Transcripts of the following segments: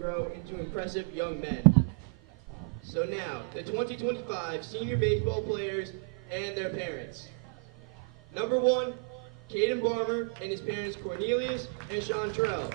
grow into impressive young men. So now, the 2025 senior baseball players and their parents. Number 1, Caden Barmer and his parents Cornelius and Chantrell.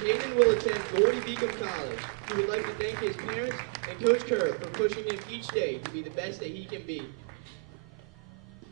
Caden will attend Gordy Beacom College. He would like to thank his parents and Coach Kerr for pushing him each day to be the best that he can be.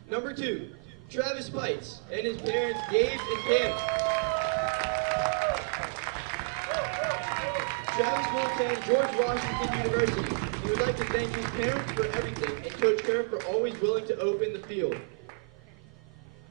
Number 2, Travis Pites and his parents Gabe and Kim. Travis will attend George Washington University. He would like to thank his parents for everything and Coach Kerr for always willing to open the field.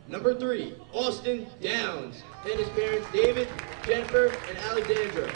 Number 3, Austin Downs and his parents David, Jennifer, and Alexandra.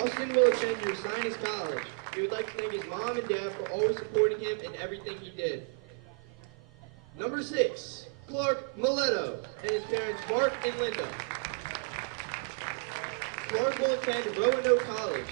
Austin will attend Ursinus College. He would like to thank his mom and dad for always supporting him in everything he did. Number 6, Clark Mileto and his parents Mark and Linda. Clark will attend Roanoke College.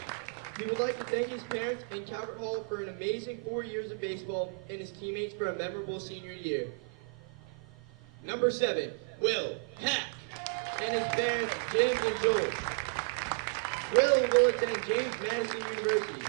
He would like to thank his parents and Calvert Hall for an amazing 4 years of baseball and his teammates for a memorable senior year. Number 7, Will Hack and his parents Jim and Joel. Will attend James Madison University.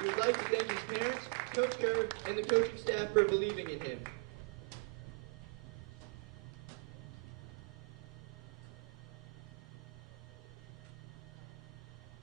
He would like to thank his parents, Coach Kerr, and the coaching staff for believing in him.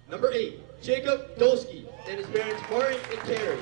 Number 8, Jacob Dolsky and his parents Martin and Carrie.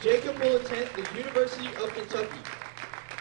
Jacob will attend the University of Kentucky.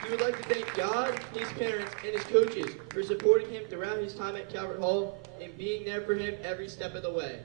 He would like to thank God, his parents, and his coaches for supporting him throughout his time at Calvert Hall and being there for him every step of the way.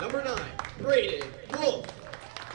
Number 9, Braden Wolf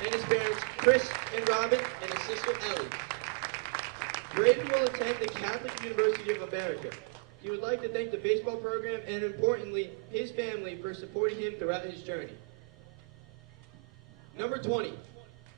and his parents Chris and Robin and his sister Ellie. Braden will attend the Catholic University of America. He would like to thank the baseball program and, importantly, his family for supporting him throughout his journey. Number 20,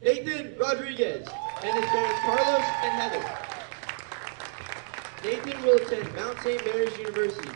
Nathan Rodriguez and his parents Carlos and Heather. Nathan will attend Mount St. Mary's University.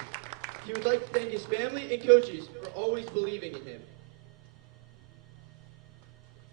He would like to thank his family and coaches for always believing in him.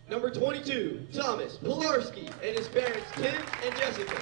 Number 22, Thomas Pilarski and his parents Tim and Jessica.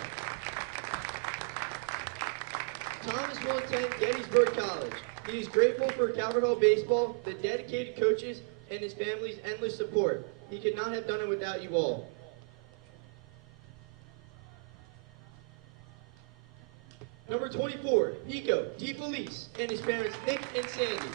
Thomas will attend Gettysburg College. He is grateful for Calvert Hall baseball, the dedicated coaches, and his family's endless support. He could not have done it without you all. Number 24, Nico DeFelice and his parents Nick and Sandy.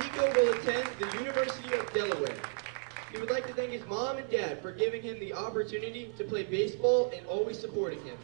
Nico will attend the University of Delaware. He would like to thank his mom and dad for giving him the opportunity to play baseball and always supporting him.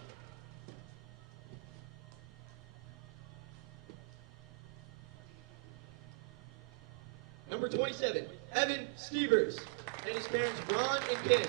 Number 27, Evan Stevers and his parents Ron and Kim.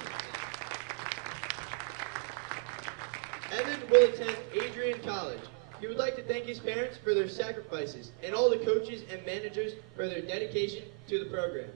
Evan will attend Adrian College. He would like to thank his parents for their sacrifices and all the coaches and managers for their dedication to the program.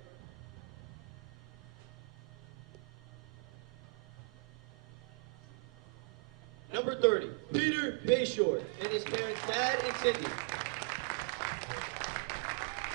Number 30, Peter Bayshore and his parents Dad and Cindy.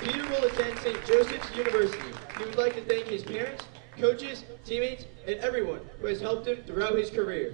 Peter will attend St. Joseph's University. He would like to thank his parents, coaches, teammates, and everyone who has helped him throughout his career.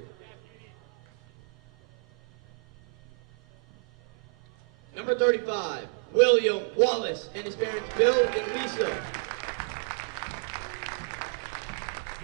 Number 35, William Wallace and his parents Bill and Lisa.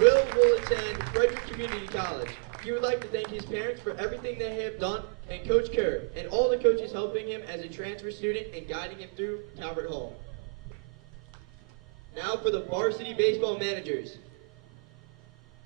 Will attend Frederick Community College. He would like to thank his parents for everything they have done and Coach Kerr and all the coaches helping him as a transfer student and guiding him through Calvert Hall. Now for the varsity baseball managers.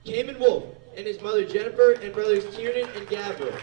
Cayman Wolf and his mother Jennifer and brothers Tiernan and Gabriel.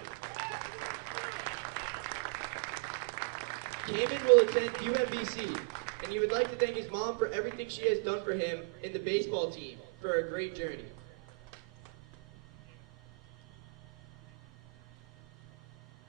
Cayman will attend UMBC, and he would like to thank his mom for everything she has done for him in the baseball team for a great journey.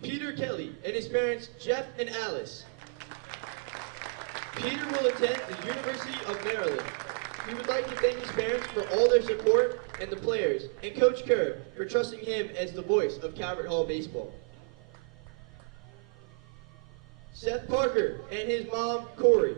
Peter Kelly and his parents Jeff and Alice. Peter will attend the University of Maryland. He would like to thank his parents for all their support and the players, and Coach Kerr for trusting him as the voice of Calvert Hall baseball. Seth Parker and his mom, Corey.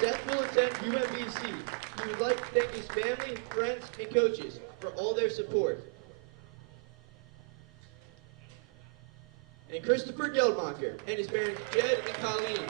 Seth will attend UMBC. He would like to thank his family, friends, and coaches for all their support. And Christopher Geldmacher and his parents Jed and Colleen.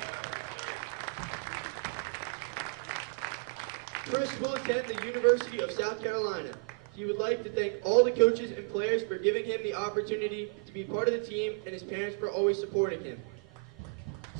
Chris will attend the University of South Carolina. He would like to thank all the coaches and players for giving him the opportunity to be part of the team and his parents for always supporting him.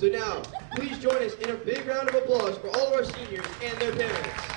So now, please join us in a big round of applause for all of our seniors and their parents.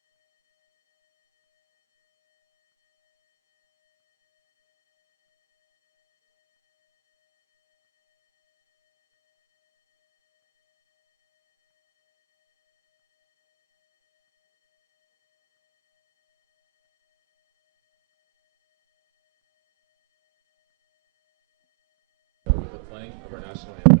of our national anthem.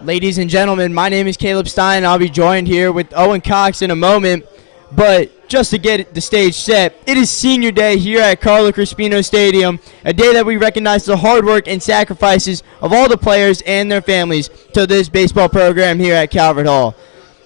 Ladies and gentlemen, my name is Caleb Stein, and I'll be joined here with Owen Cox in a moment. But just to get the stage set, it is senior day here at Carlo Crispino Stadium, a day that we recognize the hard work and sacrifices of all the players and their families to this baseball program here at Calvert Hall.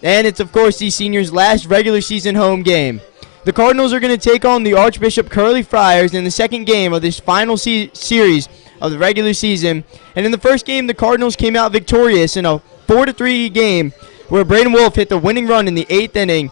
And it's, of course, these seniors' last regular season home game. The Cardinals are going to take on the Archbishop Curley Friars in the second game of this final series of the regular season. And in the first game, the Cardinals came out victorious in a 4-3 game where Braden Wolf hit the winning run in the 8th inning.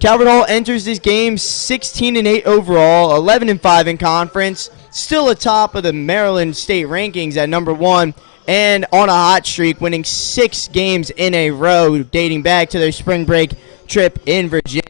Calvert Hall enters this game 16-8 overall, 11-5 in conference, still atop of the Maryland State rankings at number 1, and on a hot streak, winning 6 games in a row dating back to their spring break trip in Virginia.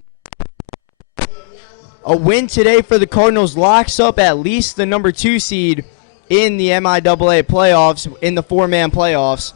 A win today for the Cardinals locks up at least the number 2 seed in the MIAA playoffs, in the 4-man playoffs.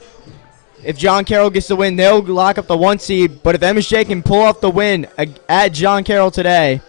If John Carroll gets the win, they'll lock up the 1 seed. But if MSJ can pull off the win at John Carroll today,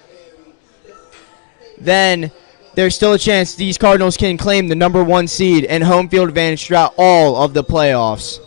then there's still a chance these Cardinals can claim the number 1 seed and home field advantage throughout all of the playoffs.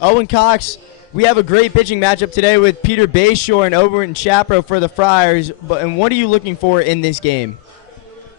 Owen Cox, we have a great pitching matchup today with Peter Bayshore and Owen Shapiro for the Friars. And what are you looking for in this game?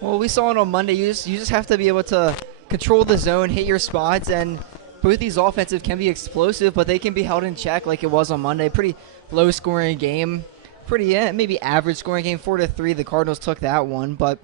Well, we saw it on Monday. You just have to be able to control the zone, hit your spots, and both these offensive can be explosive, but they can be held in check like it was on Monday. Pretty low-scoring game. Pretty, maybe average-scoring game, 4-3. The Cardinals took that one, but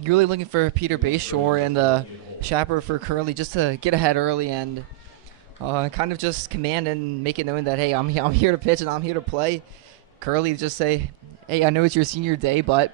you're really looking for Peter Bayshore and Shapiro for Curley just to get ahead early and kind of just command and make it known that, hey, I'm here to pitch and I'm here to play. Curley just say, hey, I know it's your senior day, but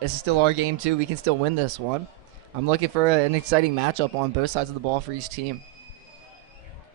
this is still our game, too. We can still win this one. I'm looking for an exciting matchup on both sides of the ball for each team.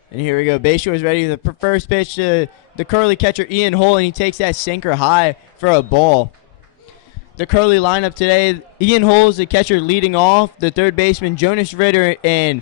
And here we go. Bayshore is ready. The first pitch to the Curley catcher, Ian Hull, and he takes that sinker high for a ball. The Curley lineup today, Ian Hull is the catcher leading off. The third baseman, Jonas Ritter, and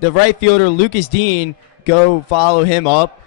the right fielder, Lucas Dean, go follow him up.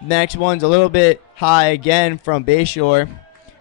Next one's a little bit high again from Bayshore.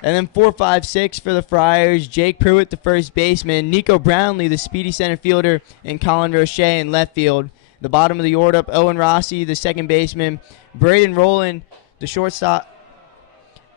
And then 4, 5, 6 for the Friars. Jake Pruitt, the first baseman. Nico Brownlee, the speedy center fielder. And Colin Roche in left field. The bottom of the order up, Owen Rossi, the second baseman. Braden Rowland, the shortstop.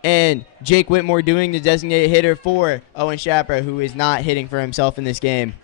And Jake Whitmore doing the designated hitter for Owen Shapiro, who is not hitting for himself in this game.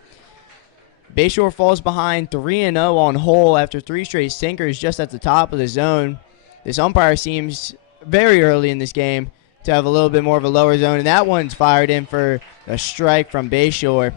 Bayshore falls behind 3-0 on Hull after 3 straight sinkers just at the top of the zone. This umpire seems very early in this game to have a little bit more of a lower zone, and that one's fired in for a strike from Bayshore.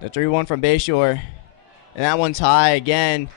The 3-1 from Bayshore, and that one's high again.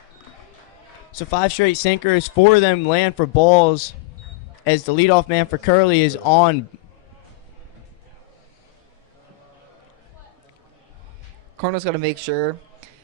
So 5 straight sinkers, 4 of them land for balls as the leadoff man for Curley is on. Cardinals got to make sure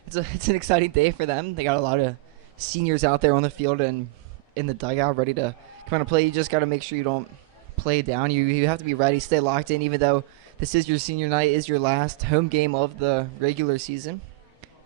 it's an exciting day for them. They got a lot of seniors out there on the field and in the dugout ready to come out and play. You just got to make sure you don't play down. You have to be ready, stay locked in, even though this is your senior night, is your last home game of the regular season.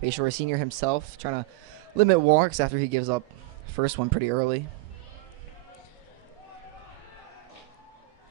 Bayshore senior himself trying to limit walks after he gives up the first one pretty early.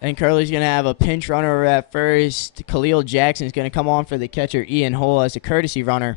And Curley's going to have a pinch runner at first. Khalil Jackson's going to come on for the catcher, Ian Hull, as a courtesy runner.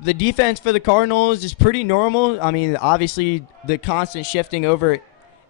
The defense for the Cardinals is pretty normal. I mean, obviously, the constant shifting over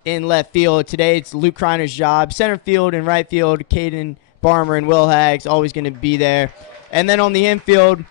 in left field. Today, it's Luke Kreiner's job. Center field and right field, Caden Barmer and Will Haggs always going to be there. And then on the infield,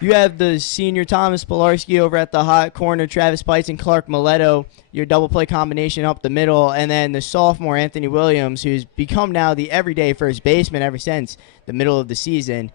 you have the senior Thomas Pilarski over at the hot corner, Travis Pites and Clark Mileto, your double play combination up the middle, and then the sophomore Anthony Williams, who's become now the everyday first baseman ever since the middle of the season.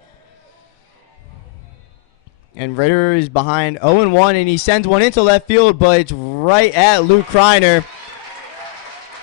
And Ritter is behind 0-1, and he sends one into left field, but it's right at Luke Kreiner,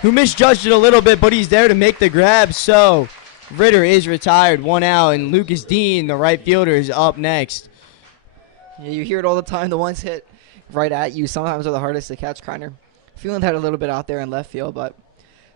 who misjudged it a little bit, but he's there to make the grab. So Ritter is retired, 1 out, and Lucas Dean, the right fielder, is up next. Yeah, you hear it all the time. The ones hit right at you sometimes are the hardest to catch. Kreiner feeling that a little bit out there in left field, but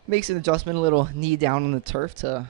makes an adjustment, a little knee down on the turf to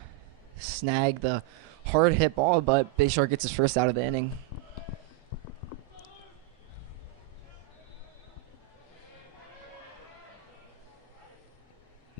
snag the hard hit ball, but Bayshore gets his first out of the inning.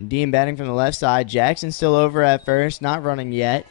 Dean batting from the left side. Jackson still over at first, not running yet.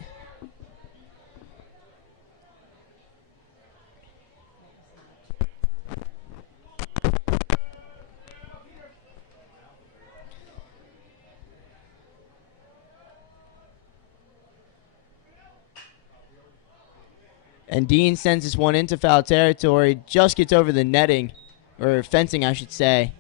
And Dean sends this one into foul territory, just gets over the netting, or fencing, I should say.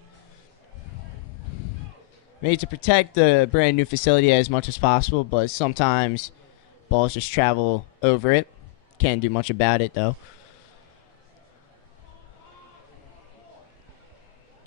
Made to protect the brand new facility as much as possible, but sometimes balls just travel over it. Can't do much about it, though.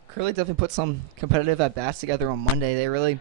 Curley definitely put some competitive at-bats together on Monday. They really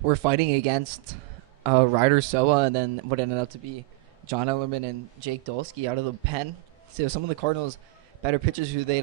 were fighting against Ryder Soa and then what ended up to be John Ellerman and Jake Dolsky out of the pen. So some of the Cardinals' better pitchers who they've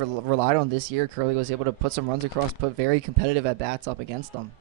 relied on this year, Curley was able to put some runs across, put very competitive at-bats up against them.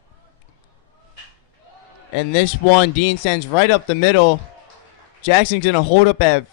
And this one, Dean sends right up the middle. Jackson's going to hold up at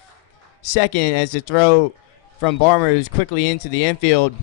second as the throw from Barmer is quickly into the infield.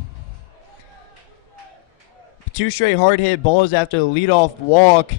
2 straight hard hit balls after the leadoff walk.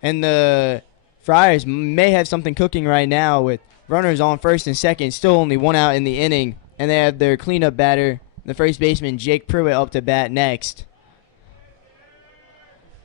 And the Friars may have something cooking right now with runners on first and second, still only 1 out in the inning. And they have their cleanup batter, the first baseman, Jake Pruitt, up to bat next.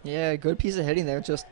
Yeah, good piece of hitting there. Just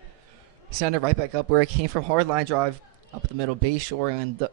send it right back up where it came from. Hard line drive up the middle. Bayshore and the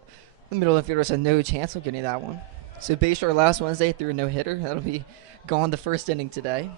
middle infielders had no chance of getting that one. So Bayshore last Wednesday threw a no-hitter. That'll be gone the first inning today.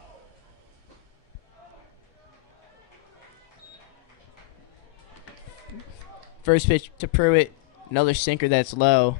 First pitch to Pruitt, another sinker that's low.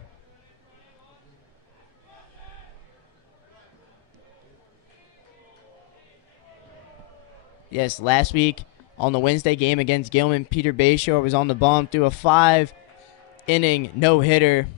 Yes, last week on the Wednesday game against Gilman, Peter Bayshore was on the bump, threw a 5-inning no-hitter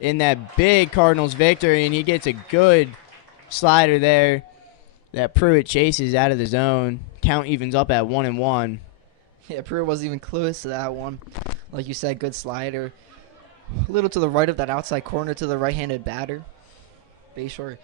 in that big Cardinals victory, and he gets a good slider there that Pruitt chases out of the zone. Count evens up at 1-1. Yeah, Pruitt wasn't even close to that one. Like you said, good slider. A little to the right of that outside corner to the right-handed batter. Bayshore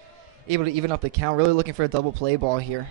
able to even up the count. Really looking for a double play ball here.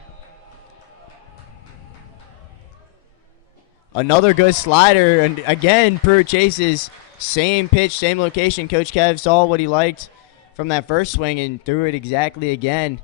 Another good slider, and again, Pruitt chases. Same pitch, same location. Coach Kev saw what he liked from that first swing and threw it exactly again.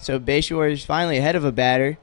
So Bayshore is finally ahead of a batter.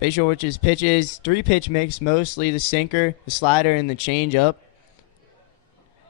Bayshore, which is pitches, 3-pitch mix, mostly the sinker, the slider, and the changeup.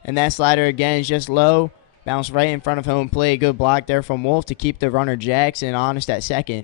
And that slider, again, is just low. Bounced right in front of home plate. Good block there from Wolf to keep the runner Jackson honest at second.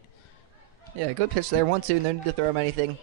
Yeah, good pitch there. 1-2, no need to throw him anything.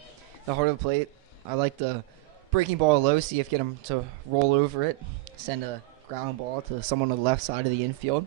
The heart of the plate. I like the breaking ball low, see if get him to roll over it. Send a ground ball to someone on the left side of the infield.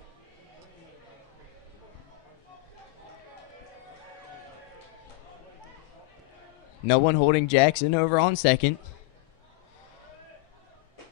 No one holding Jackson over on second.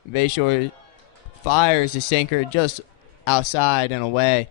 Bayshore fires the sinker just outside and away.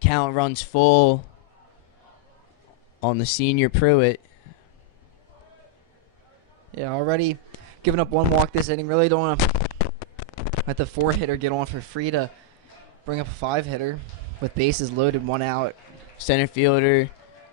Count runs full on the senior Pruitt. Yeah, already giving up one walk this inning. Really don't want to let the 4-hitter get on for free to bring up a 5-hitter with bases loaded, 1 out. Center fielder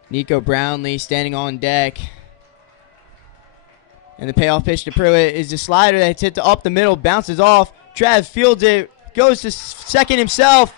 Nico Brownlee standing on deck. And the payoff pitch to Pruitt is the slider that's hit up the middle, bounces off. Trav fields it, goes to second himself.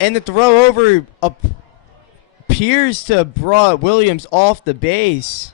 And the throw over appears to have brought Williams off the base.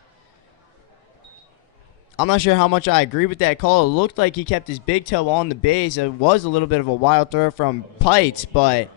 I'm not sure how much I agree with that call. It looked like he kept his big toe on the base. It was a little bit of a wild throw from Pites, but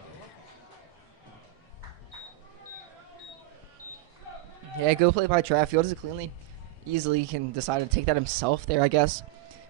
yeah, go play by Trav. Fields it cleanly. Easily can decide to take that himself there, I guess.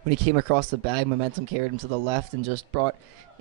When he came across the bag, momentum carried him to the left and just brought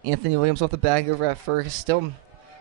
Anthony Williams off the bag over at first. Still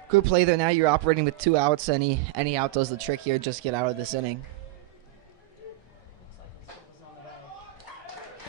good play there. Now you're operating with 2 outs. Any out does the trick here. Just get out of this inning.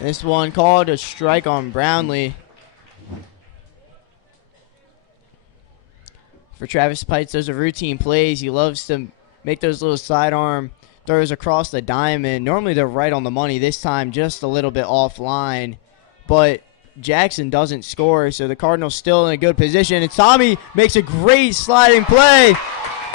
this one called a strike on Brownlee. For Travis Pites, those are routine plays. He loves to make those little sidearm throws across the diamond. Normally they're right on the money. This time just a little bit offline. But Jackson doesn't score, so the Cardinals still in a good position. And Tommy makes a great sliding play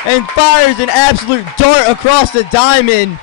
and fires an absolute dart across the diamond.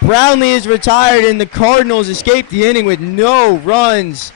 Brownlee is retired, and the Cardinals escape the inning with no runs.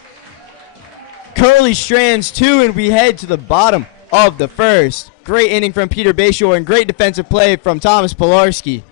Curley strands 2, and we head to the bottom of the first. Great inning from Peter Bayshore and great defensive play from Thomas Pilarski.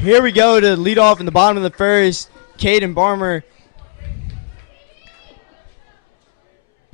Here we go to lead off in the bottom of the first. Caden Barmer.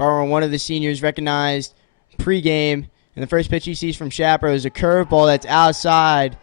Barmer, one of the seniors, recognized pregame. And the first pitch he sees from Shapiro is a curveball that's outside.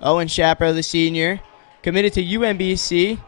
Owen Shapiro, the senior, committed to UMBC.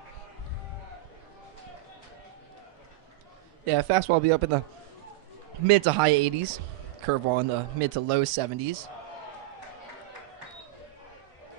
Yeah, fastball will be up in the mid to high 80s. Curveball in the mid to low 70s.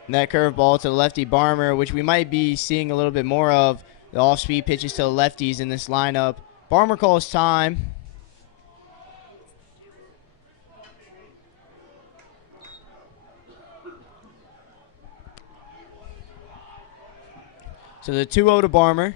And that curveball to the lefty Barmer, which we might be seeing a little bit more of. The off-speed pitches to the lefties in this lineup. Barmer calls time. So the 2-0 to Barmer.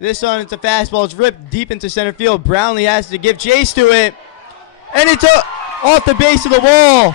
This one, it's a fastball. It's ripped deep into center field. Brownlee has to give chase to it. And it's off the base of the wall.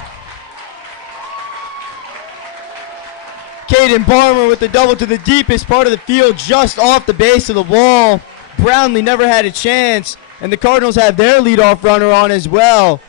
Caden Barmer with the double to the deepest part of the field, just off the base of the wall. Brownlee never had a chance, And the Cardinals have their leadoff runner on as well.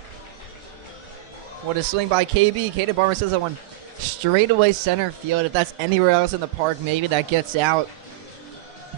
What a swing by KB. Caden Barmer says that one straight away center field. If that's anywhere else in the park, maybe that gets out.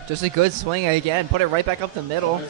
Just a good swing again. Put it right back up the middle.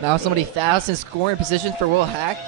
Now somebody fast in scoring position for Will Hack.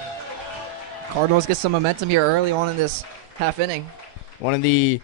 Cardinals get some momentum here early on in this half inning. One of the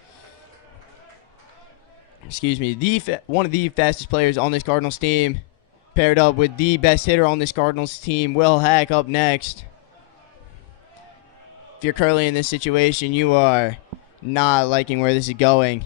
fastest players on this Cardinals team, paired up with the best hitter on this Cardinals team, Will Hack, up next. If you're Curley in this situation, you are not liking where this is going.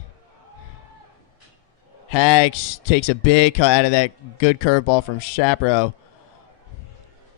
Hags takes a big cut out of that good curveball from Shapiro.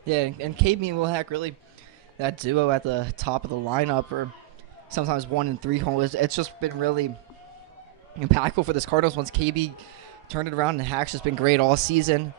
Yeah, and KB and Will Hack really, that duo at the top of the lineup, or sometimes 1 and 3 home, it's just been really impactful for this Cardinals once KB turned it around, and Hack's just been great all season.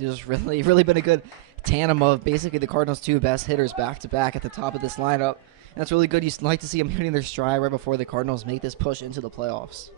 It's really been a good tandem of basically the Cardinals' 2 best hitters back-to-back at the top of this lineup. And that's really good. You like to see them hitting their stride right before the Cardinals make this push into the playoffs.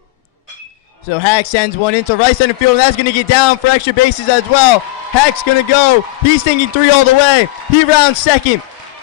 So Hack sends one into right center field, and that's going to get down for extra bases as well. Hack's going to go. He's thinking 3 all the way. He rounds second.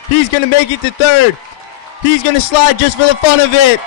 He's going to make it to third. He's going to slide just for the fun of it.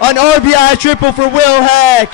An RBI triple for Will Hack.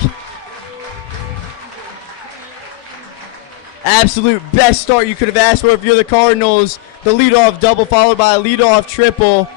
Absolute best start you could have asked for if you're the Cardinals. The leadoff double followed by a leadoff triple.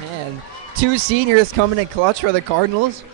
And 2 seniors coming in clutch for the Cardinals,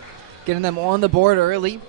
getting them on the board early.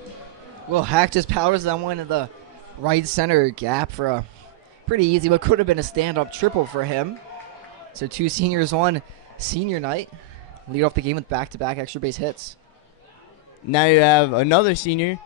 Will Hack just powers that one in the right center gap for a pretty easy, but could have been a stand-up triple for him. So 2 seniors on senior night. Lead off the game with back-to-back extra base hits. Now you have another senior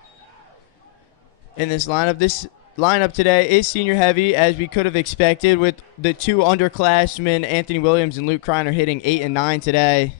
in this lineup. This lineup today is senior heavy, as we could have expected, with the 2 underclassmen, Anthony Williams and Luke Kreiner, hitting 8 and 9 today.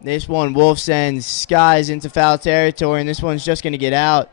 This one, Wolf sends skies into foul territory, and this one's just going to get out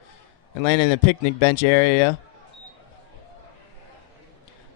and land in the picnic bench area.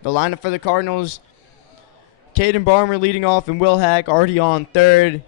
The lineup for the Cardinals, Caden Barmer leading off, and Will Hack already on third.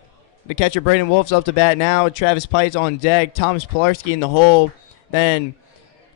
The catcher, Braden Wolf's up to bat now. Travis Pites on deck. Thomas Pilarski in the hole. Then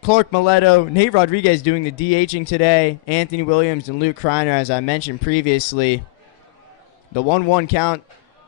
Clark Mileto, Nate Rodriguez doing the DHing today. Anthony Williams and Luke Kreiner, as I mentioned previously. The 1-1 count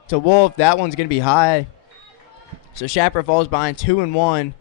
to Wolf. That one's going to be high. So Shapiro falls behind 2-1.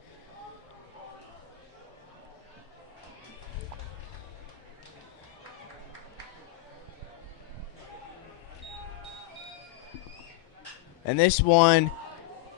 And this one,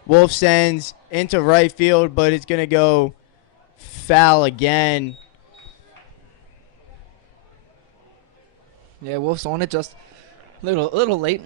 Wolf sends into right field, but it's going to go foul again. Yeah, Wolf's on it just a little late.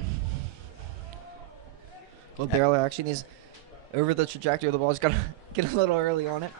Well, barely actually needs over the trajectory of the ball. Just got to get a little early on it.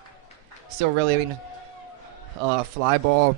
Still really, fly ball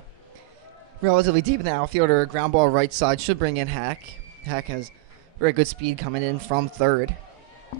relatively deep in the outfield, or a ground ball right side should bring in Hack. Hack has very good speed coming in from third,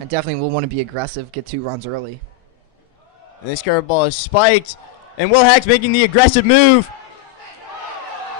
and definitely will want to be aggressive, get 2 runs early. And this curveball is spiked, and Will Hack's making the aggressive move,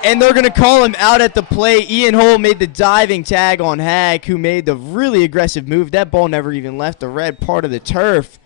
and they're going to call him out at the plate. Ian Hull made the diving tag on Hack, who made the really aggressive move. That ball never even left the red part of the turf.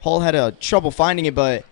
Hull had trouble finding it, but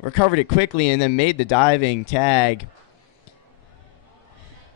recovered it quickly and then made the diving tag.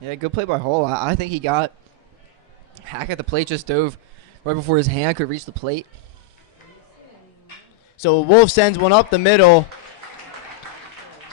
Yeah, good play by Hull. I think he got Hack at the plate, just dove right before his hand could reach the plate. So Wolf sends one up the middle.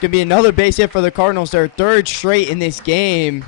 Going to be another base hit for the Cardinals, their 3rd straight in this game.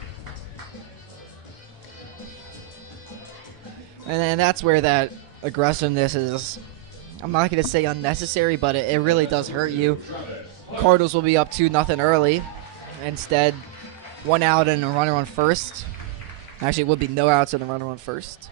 And that's where that aggressiveness is, I'm not going to say unnecessary, but it really does hurt you. Cardinals will be up 2-0 early. Instead, 1 out and a runner on first. Actually, it would be no outs and a runner on first.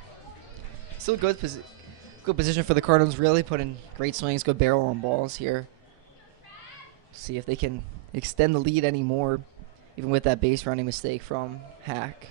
Still good position for the Cardinals. Really put in great swings, good barrel on balls here. See if they can extend the lead anymore, even with that base running mistake from Hack.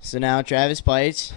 So now Travis Pites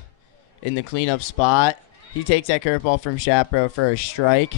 in the cleanup spot. He takes that curveball from Shapiro for a strike.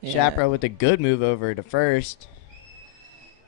Yeah. Shapiro with a good move over to first.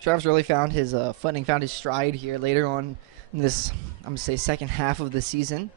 Travis really found his footing, found his stride here later on in this, I'm going to say, second half of the season.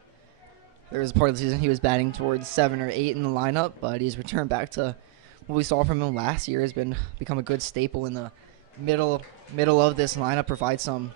There was a part of the season he was batting towards 7 or 8 in the lineup, but he's returned back to what we saw from him last year. Has become a good staple in the middle of this lineup, provide some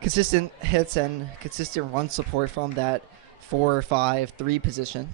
consistent hits and consistent run support from that 4 or 5, 3 position.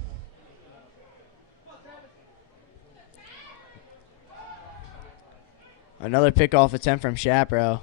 Another pickoff attempt from Shapiro.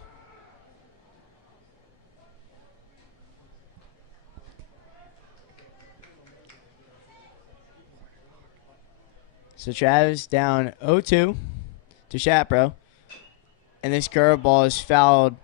So Travis down 0-2 to Shapiro. And this curveball is fouled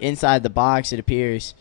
inside the box, it appears.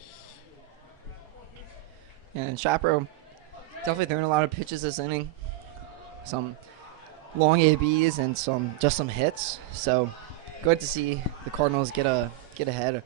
And Shapiro definitely throwing a lot of pitches this inning. Some long ABs and some hits. So good to see the Cardinals get ahead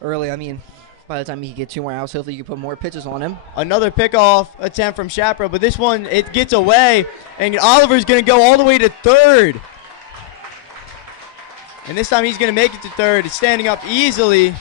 early. I mean, by the time he can get 2 more outs, hopefully you can put more pitches on him. Another pickoff attempt from Shapiro, but this one, it gets away, and Oliver's going to go all the way to third. And this time he's going to make it to third. It's standing up easily.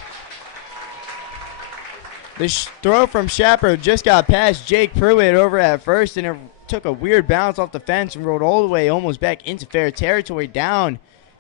The throw from Shapiro just got past Jake Pruitt over at first, and it took a weird bounce off the fence and rolled all the way almost back into fair territory down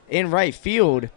in right field.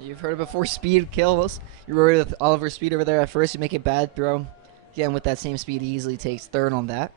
You've heard it before, speed kills. You were with Oliver's speed over there at first. You make a bad throw. Again, with that same speed, he easily takes third on that.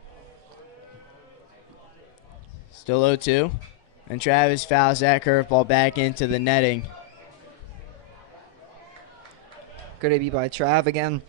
Still 0-2. And Travis fouls that curveball back into the netting. Good AB by Trav again.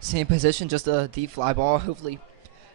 Same position, just a deep fly ball. Hopefully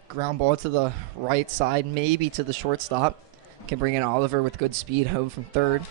ground ball to the right side, maybe to the shortstop. Can bring in Oliver with good speed home from third.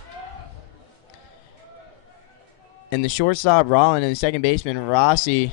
And the shortstop, Rollin, and the second baseman, Rossi,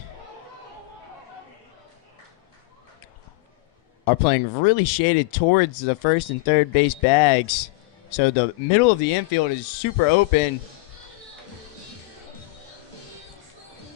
are playing really shaded towards the first and third base bags. So the middle of the infield is super open.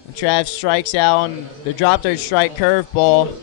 And Trav strikes out on the drop third strike curveball.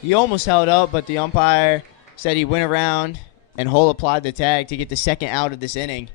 He almost held up, but the umpire said he went around and Hull applied the tag to get the second out of this inning.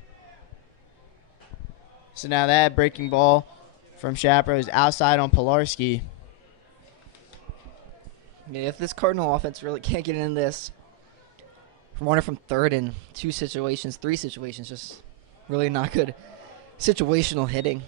So now that breaking ball from Shapiro is outside on Pilarski. Yeah, if this Cardinal offense really can't get in this, runner from third in 2 situations, 3 situations, just really not good situational hitting.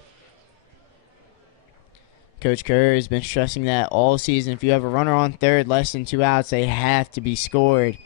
Coach Kerr has been stressing that all season. If you have a runner on third, less than 2 outs, they have to be scored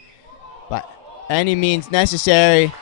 by any means necessary.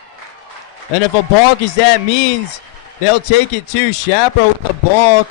And if a balk is that means, they'll take it too. Shapiro with the balk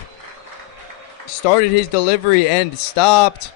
started his delivery and stopped.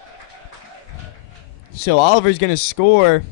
So Oliver's going to score.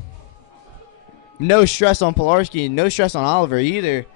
No stress on Pilarski, no stress on Oliver either.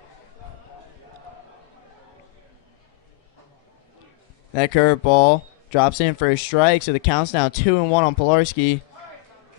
That curveball drops in for a strike, so the count's now 2-1 on Pilarski.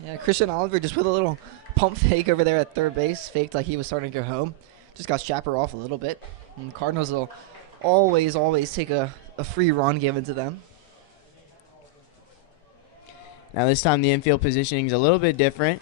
Yeah, Christian Oliver just with a little pump fake over there at third base, faked like he was starting to go home. Just got Shapiro off a little bit. And the Cardinals will always take a free run given to them. Now this time the infield positioning is a little bit different.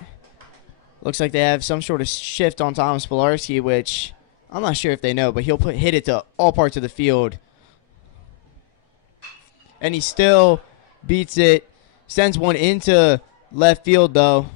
Looks like they have some sort of shift on Thomas Pilarski, which I'm not sure if they know, but he'll hit it to all parts of the field. And he still beats it. Sends one into left field, though.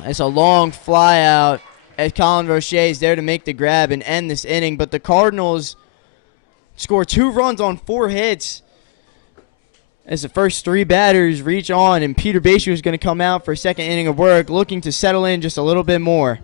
It's a long fly out as Colin Roche is there to make the grab and end this inning. But the Cardinals score 2 runs on 4 hits as the first 3 batters reach on. And Peter Baescher is going to come out for a second inning of work, looking to settle in just a little bit more.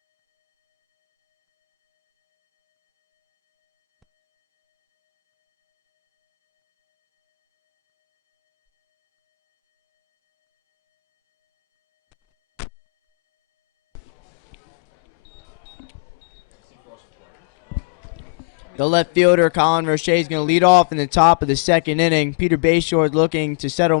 The left fielder, Colin Roche, is going to lead off in the top of the second inning. Peter Bayshore looking to settle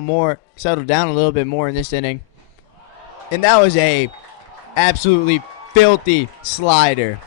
down a little bit more in this inning. And that was a absolutely filthy slider.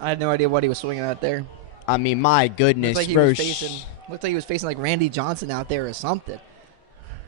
I had no idea what he was swinging at there. I mean, my goodness. Looked like he was facing like Randy Johnson out there or something.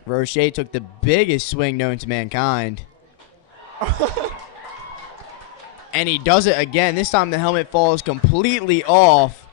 Roche took the biggest swing known to mankind. And he does it again. This time the helmet falls completely off.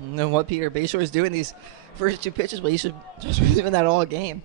And what Peter Bayshore is doing these first two pitches, well, he should just be doing that all game.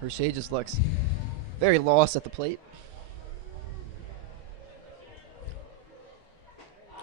Roche just looks very lost at the plate.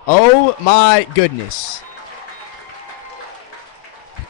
Oh my goodness.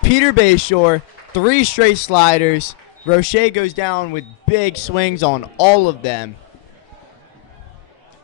Peter Bayshore, 3 straight sliders. Roche goes down with big swings on all of them.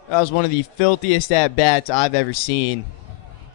That was one of the filthiest at-bats I've ever seen.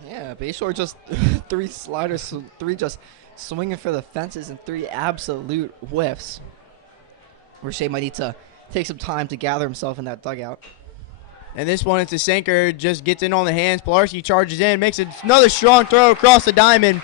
Yeah, Bayshore just 3 sliders, 3 just swinging for the fences, and 3 absolute whiffs. Roche might need to take some time to gather himself in that dugout. And this one, it's a sinker, just gets in on the hands. Pilarski charges in, makes another strong throw across the diamond.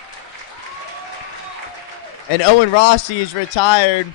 And Owen Rossi is retired.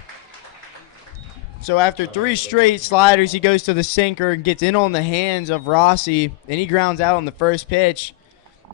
So after 3 straight sliders, he goes to the sinker and gets in on the hands of Rossi, and he grounds out on the first pitch.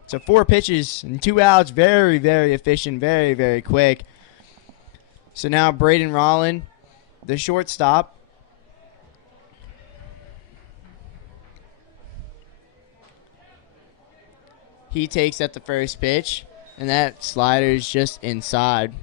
So 4 pitches and 2 outs. Very, very efficient, very, very quick. So now Braden Rollin, the shortstop. He takes at the first pitch, and that slider is just inside.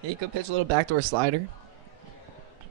Yeah, he could pitch a little backdoor slider.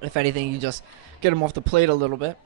If anything, you just get him off the plate a little bit.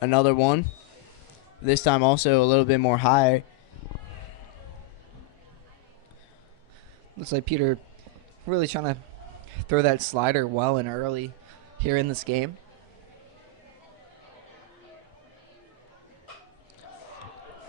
Another one. This time also a little bit more high. Looks like Peter really trying to throw that slider well and early here in this game.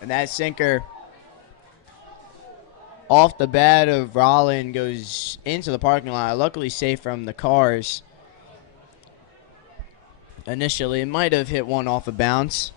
And that sinker off the bat of Rollin goes into the parking lot. Luckily safe from the cars. Initially, it might have hit one off a bounce.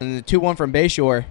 And the 2-1 from Bayshore.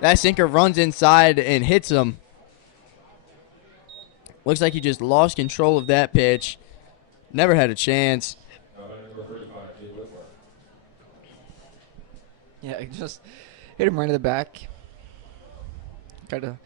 That sinker runs inside and hits him. Looks like he just lost control of that pitch. Never had a chance. Yeah, just hit him right in the back. Kind of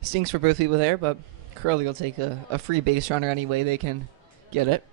stings for both people there, but Curley will take a free base runner any way they can get it.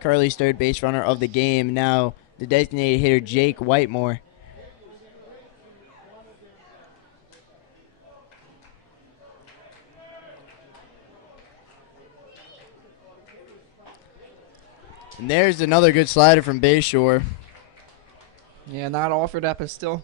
Curley's third base runner of the game. Now the designated hitter, Jake Whitemore. And there's another good slider from Bayshore. Yeah, not offered up, but still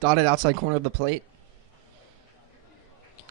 dotted outside corner of the plate.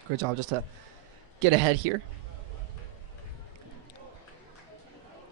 Good job just to get ahead here.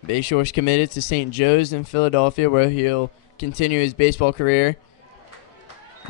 Bayshore's committed to St. Joe's in Philadelphia, where he'll continue his baseball career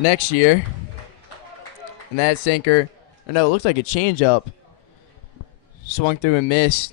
next year. And that sinker, oh no, it looks like a changeup. Swung through and missed.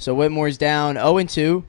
So Whitmore's down 0-2.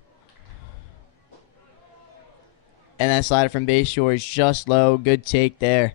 And that slider from Bayshore is just low. Good take there.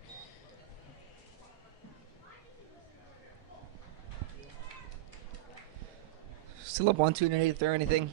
Still up 1-2, no need to throw anything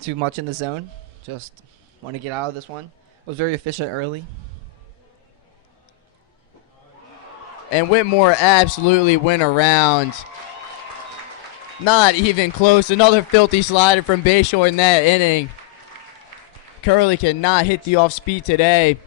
too much in the zone. Just want to get out of this one. Was very efficient early. And Whitmore absolutely went around. Not even close. Another filthy slider from Bayshore in that inning. Curley cannot hit the off speed today.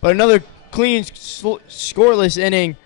But another clean, scoreless inning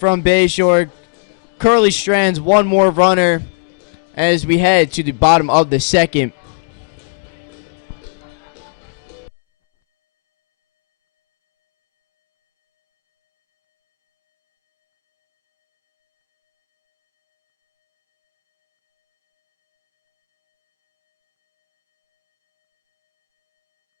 from Bayshore. Curley strands one more runner as we head to the bottom of the second.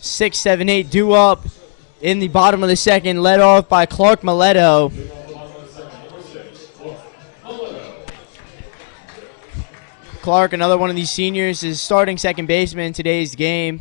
6, 7, 8 due up in the bottom of the second, led off by Clark Mileto. Clark, another one of these seniors, is starting second baseman in today's game.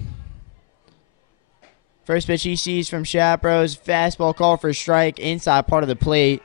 First pitch he sees from Chapro's fastball call for a strike inside part of the plate.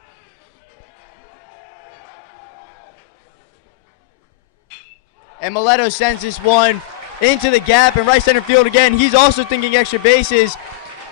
And Mileto sends this one into the gap in right center field again. He's also thinking extra bases.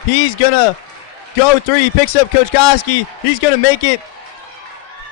He's going to go 3. He picks up Coach Koski. He's going to make it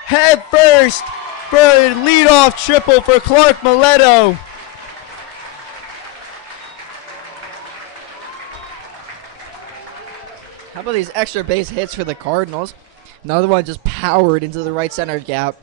head first for a leadoff triple for Clark Mileto. How about these extra base hits for the Cardinals? Another one just powered into the right center gap.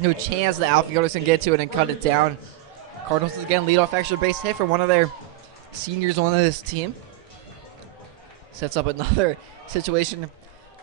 No chance the outfielders can get to it and cut it down. Cardinals again lead off extra base hit for one of their seniors on this team. Sets up another situation.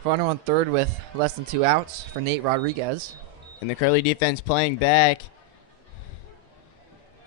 Runner on third with less than 2 outs for Nate Rodriguez. And the Curley defense playing back.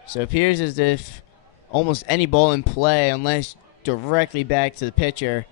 So it appears as if almost any ball in play, unless directly back to the pitcher,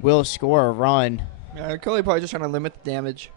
will score a run. Curley probably just trying to limit the damage.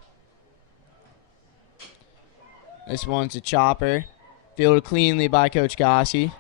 This one's a chopper. Fielded cleanly by Coach Koski.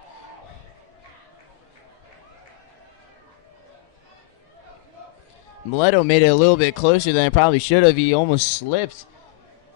Mileto made it a little bit closer than it probably should have. He almost slipped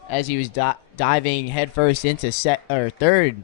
as he was diving headfirst into third.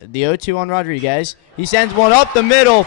The 0-2 on Rodriguez. He sends one up the middle.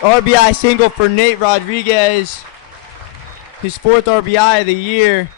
RBI single for Nate Rodriguez. His 4th RBI of the year.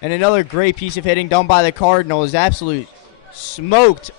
And another great piece of hitting done by the Cardinals. Absolute smoked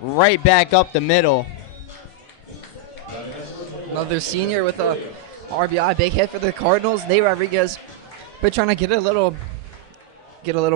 right back up the middle. Another senior with a RBI, big hit for the Cardinals. Nate Rodriguez, but trying to get a little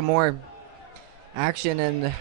more action and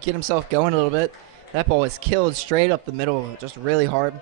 get himself going a little bit. That ball is killed straight up the middle, just really hard.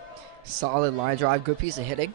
Solid line drive, good piece of hitting.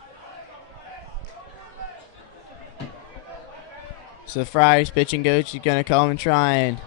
So the Friars pitching coach is going to come and try and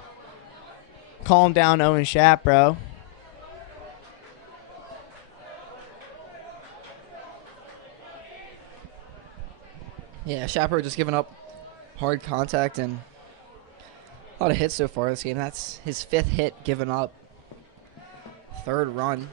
calm down Owen Chapro. Yeah, Chapro just giving up hard contact and a lot of hits so far this game. That's his 5th hit given up. 3rd run.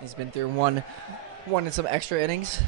He's been through one and some extra innings.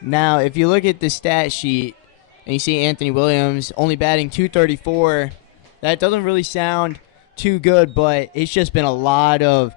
Now, if you look at the stat sheet and you see Anthony Williams only batting .234, that doesn't really sound too good, but it's just been a lot of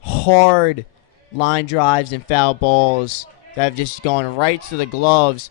hard line drives and foul balls that have just gone right to the gloves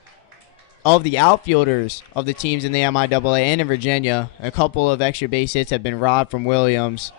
of the outfielders of the teams in the MIAA and in Virginia. A couple of extra base hits have been robbed from Williams.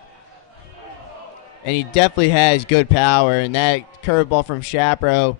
And he definitely has good power, and that curveball from Chapro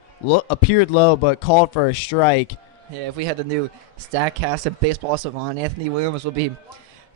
appeared low but called for a strike. Yeah, if we had the new StatCast and Baseball Savant, Anthony Williams would be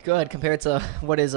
good compared to what his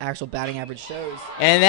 actual batting average shows. And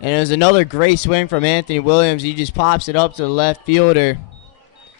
it was another great swing from Anthony Williams. He just pops it up to the left fielder.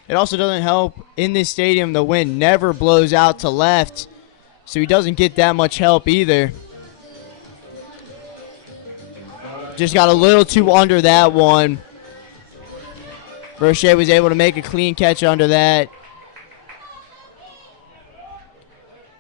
It also doesn't help in this stadium. The wind never blows out to left, so he doesn't get that much help either. Just got a little too under that one. Verche was able to make a clean catch under that.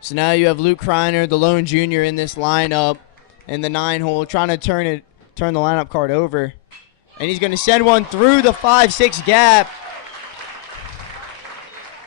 So now you have Luke Kreiner, the lone junior, in this lineup in the 9-hole, trying to turn the lineup card over. And he's going to send one through the 5-6 gap.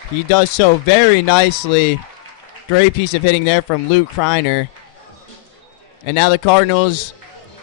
He does so very nicely. Great piece of hitting there from Luke Kreiner. And now the Cardinals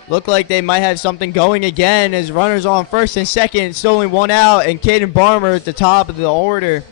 look like they might have something going again as runners on first and second. It's only 1 out, and Caden Barmer at the top of the order.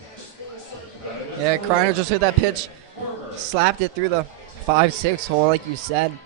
Yeah, Kreiner just hit that pitch. Slapped it through the 5-6 hole, like you said.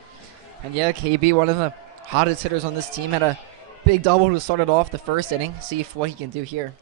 And yeah, KB, one of the hottest hitters on this team, had a big double to start it off the first inning. See what he can do here.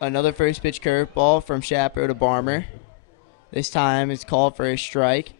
Another first pitch curveball from Chapro to Barmer. This time it's called for a strike.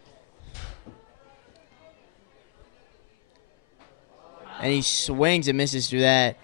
And he swings and misses through that.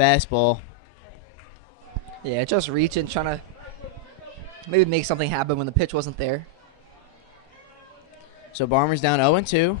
fastball. Yeah, just reaching, trying to maybe make something happen when the pitch wasn't there. So Barmer's down 0-2.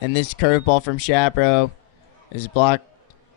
And this curveball from Shapiro is blocked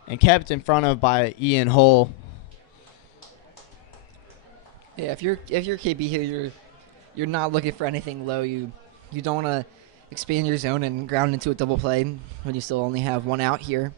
and kept in front of by Ian Hull. Yeah, if you're KB here, you're not looking for anything low. You don't want to expand your zone and ground into a double play when you still only have one out here.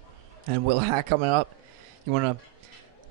And Will Hack coming up. You want to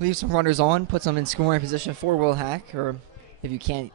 leave some runners on, put some in scoring position for Will Hack, or if you can't,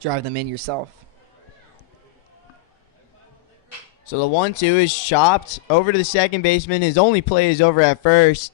drive them in yourself. So the 1-2 is chopped over to the second baseman. His only play is over at first.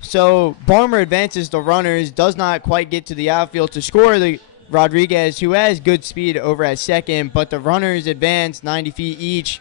So Barmer advances the runners, does not quite get to the outfield to score the Rodriguez, who has good speed over at second, but the runners advance 90 feet each.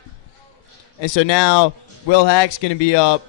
And so now Will Hack's going to be up.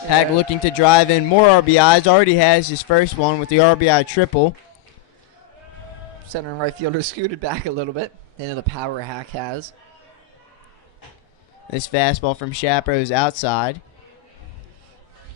Hack looking to drive in more RBIs. Already has his first one with the RBI triple. Center and right fielder scooted back a little bit into the power Hack has. This fastball from Shapiro is outside.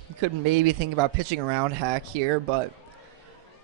You could maybe think about pitching around Hack here, but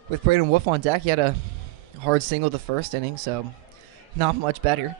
with Braden Wolf on deck, he had a hard single the first inning, so not much better.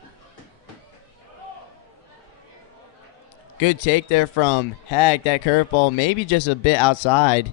Good take there from Hack. That curveball maybe just a bit outside.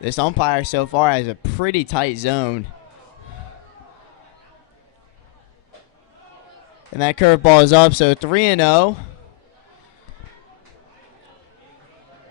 This umpire so far has a pretty tight zone. And that curveball is up, so 3-0.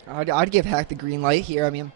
I'd give Hack the green light here. I mean,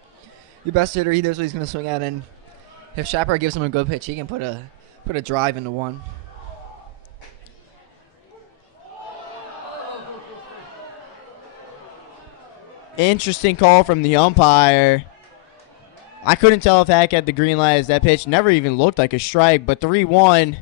your best hitter, he knows what he's going to swing at, and if Shapiro gives him a good pitch, he can put a drive into one. Interesting call from the umpire. I couldn't tell if Hack had the green light as that pitch never even looked like a strike, but 3-1.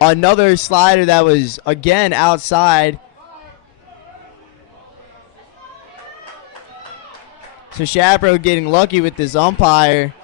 Another slider that was, again, outside. So Shapiro getting lucky with this umpire.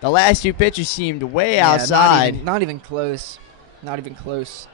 The last two pitches seemed way outside. Not even close. Not even close.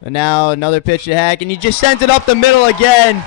But now another pitch to Hack, and he just sends it up the middle again.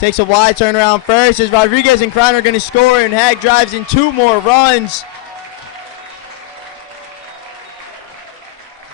Takes a wide turnaround first as Rodriguez and Kreiner are going to score, and Hack drives in 2 more runs.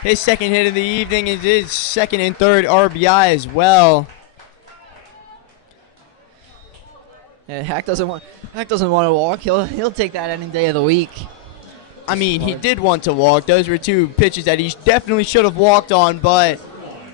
His second hit of the evening is his second and third RBI as well. Yeah, Hack doesn't want to walk. He'll take that any day of the week. I mean, he did want to walk. Those were 2 pitches that he definitely should have walked on, but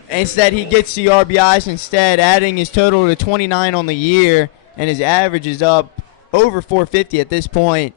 instead he gets the RBIs instead, adding his total to 29 on the year, and his average is up over 450 at this point.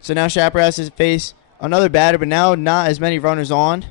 So now Shapiro has to face another batter, but now not as many runners on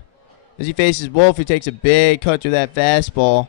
as he faces Wolf, who takes a big cut through that fastball.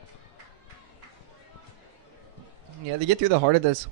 Yeah, they get through the heart of this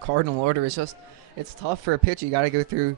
Cardinal order. It's tough for a pitcher. You got to go through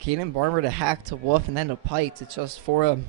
Kaden Barmer to Hack to Wolf and then to Pikes. It's just four of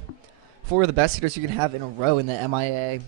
the best hitters you can have in a row in the MIA.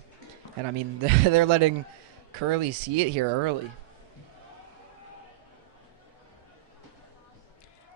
And, I mean, they're letting Curley see it here early.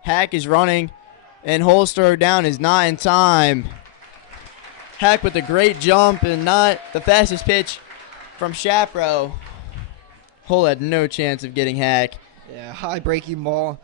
Hack is running, and Holster down is not in time. Hack with a great jump and not the fastest pitch from Shapiro. Hull had no chance of getting Hack. Yeah, high breaking ball.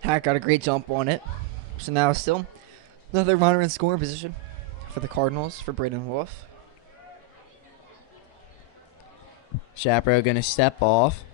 Hack got a great jump on it. So now still another runner in scoring position for the Cardinals for Braden Wolf. Shapiro going to step off.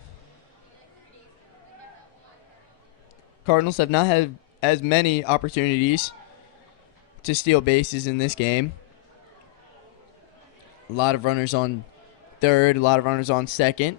Cardinals have not had as many opportunities to steal bases in this game. A lot of runners on third, a lot of runners on second.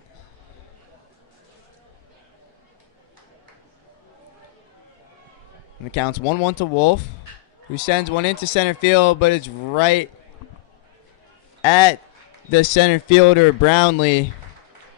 And the count's 1-1 to Wolf, who sends one into center field, but it's right at the center fielder, Brownlee.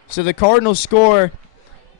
So the Cardinals score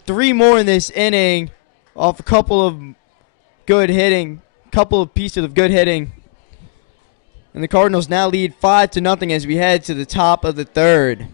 3 more in this inning off a couple of good hitting, couple of pieces of good hitting. And the Cardinals now lead 5-0 as we head to the top of the third.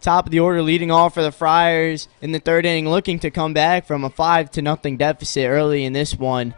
top of the order, leading off for the Friars in the third inning, looking to come back from a 5-0 deficit early in this one.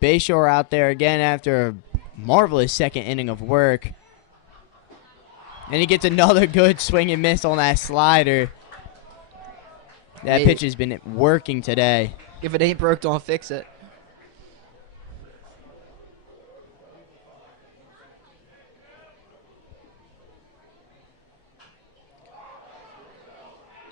Bayshore out there again after a marvelous second inning of work. And he gets another good swing and miss on that slider. That pitch has been working today. If it ain't broke, don't fix it.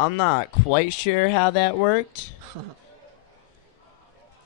I'm not quite sure how that worked.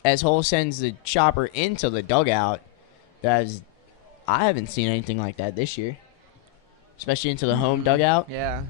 As Hull sends the chopper into the dugout. I haven't seen anything like that this year. Especially into the home dugout. Yeah.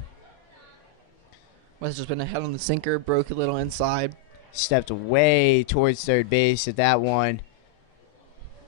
Must have just been ahead on the sinker, broke a little inside. Stepped way towards third base at that one.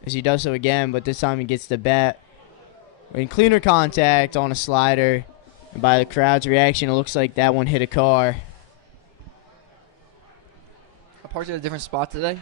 As he does so again, but this time he gets the bat. In cleaner contact on a slider. And by the crowd's reaction, it looks like that one hit a car. I parked at a different spot today,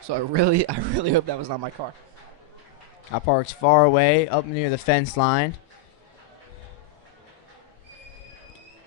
so I really hope that was not my car. I parked far away, up near the fence line.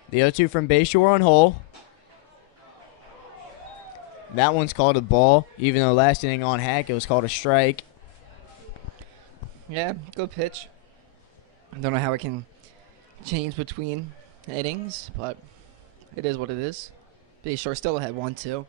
The 0-2 from Bayshore on Hull. That one's called a ball, even though last inning on Hack it was called a strike. Yeah, good pitch. I don't know how it can change between innings, but it is what it is. Bayshore still ahead 1-2.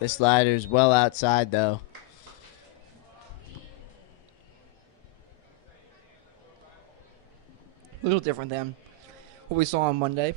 The slider's well outside, though. A little different than what we saw on Monday.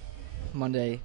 Monday,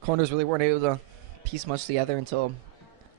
corners really weren't able to piece much together until a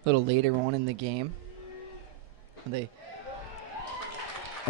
little later on in the game. And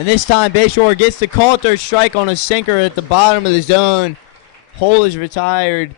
this time, Bayshore gets the call third strike on a sinker at the bottom of the zone. Hull is retired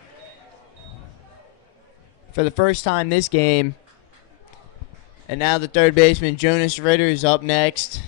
for the first time this game. And now the third baseman, Jonas Ritter, is up next.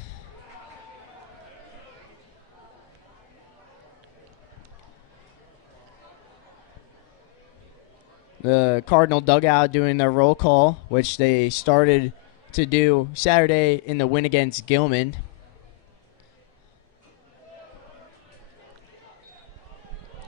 The Cardinal dugout doing their roll call, which they started to do Saturday in the win against Gilman.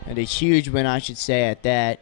And a huge win, I should say, at that.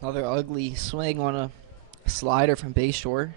Another ugly swing on a slider from Bayshore.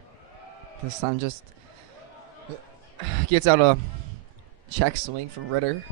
This time just gets out a check swing from Ritter.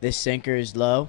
This sinker is low.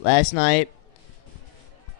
Last night,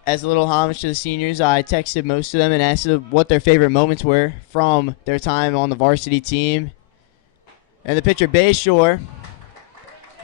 as a little homage to the seniors, I texted most of them and asked them what their favorite moments were from their time on the varsity team. And the pitcher, Bayshore,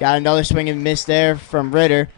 got another swing and miss there from Ritter.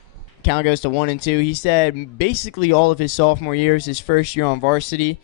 Count goes to 1-2. He said basically all of his sophomore year was his first year on varsity.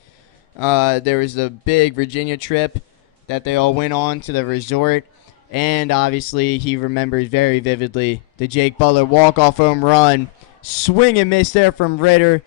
There was a big Virginia trip that they all went on to the resort. And obviously he remembers very vividly the Jake Butler walk-off home run. Swing and miss there from Ritter.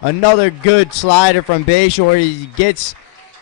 Another good slider from Bayshore. He gets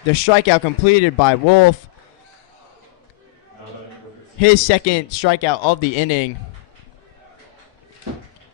the strikeout completed by Wolf. His second strikeout of the inning.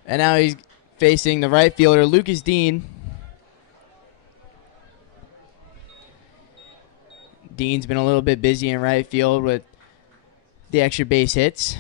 And now he's facing the right fielder, Lucas Dean. Dean's been a little bit busy in right field with the extra base hits.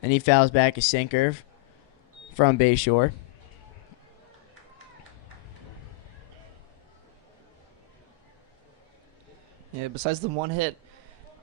And he fouls back a sinker from Bayshore. Yeah, besides the one hit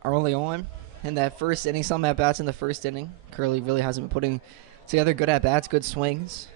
early on in that first inning, some at-bats in the first inning, Curley really hasn't been putting together good at-bats, good swings.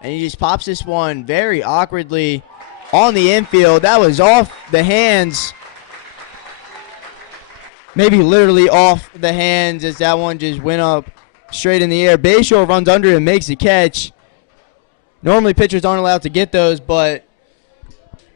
And he just pops this one very awkwardly on the infield. That was off the hands. Maybe literally off the hands as that one just went up straight in the air. Bayshore runs under it and makes the catch. Normally pitchers aren't allowed to get those, but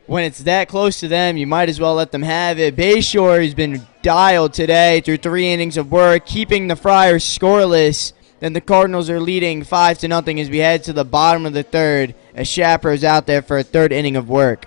when it's that close to them, you might as well let them have it. Bayshore has been dialed today through 3 innings of work, keeping the Friars scoreless. Then the Cardinals are leading 5-0 as we head to the bottom of the third as Chapero's out there for a third inning of work.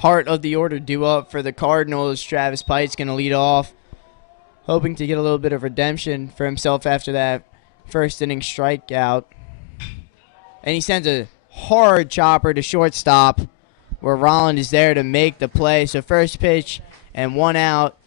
heart of the order due up for the Cardinals. Travis Pite's going to lead off, hoping to get a little bit of redemption for himself after that first inning strikeout. And he sends a hard chopper to shortstop, where Rolland is there to make the play. So first pitch and 1 out.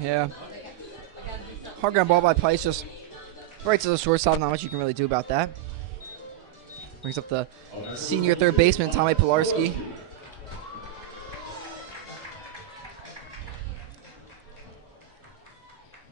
Yeah. Hard ground ball by Pice, just right to the shortstop. Not much you can really do about that. Brings up the senior third baseman, Tommy Pilarski.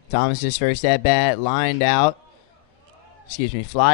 Thomas's first at bat, flied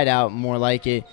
out more like it,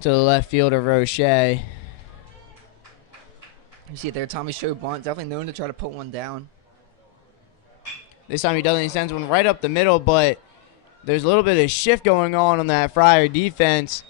to the left fielder Roche. You see it there, Tommy showed bunt, definitely known to try to put one down. This time he doesn't. He sends one right up the middle, but there's a little bit of shift going on that Friar defense,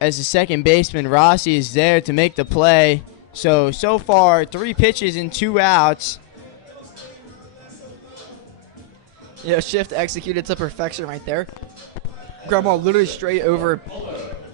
as the second baseman Rossi is there to make the play. So far, 3 pitches and 2 outs. Yeah, shift executed to perfection right there. Ground ball literally straight over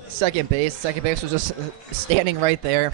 second base. Second base was just standing right there.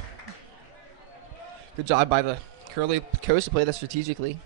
Good job by the Curley coach to play that strategically.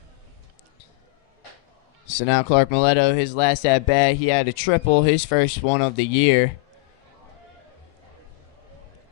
So now Clark Mileto, his last at bat, he had a triple, his first one of the year.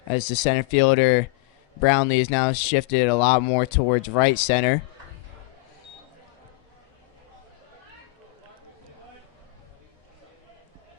As the center fielder Brownlee is now shifted a lot more towards right center.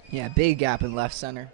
Yeah, big gap in left center.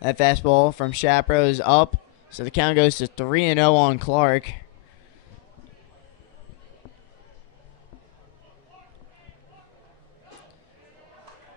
That fastball from Shapiro is up, so the count goes to 3-0 on Clark.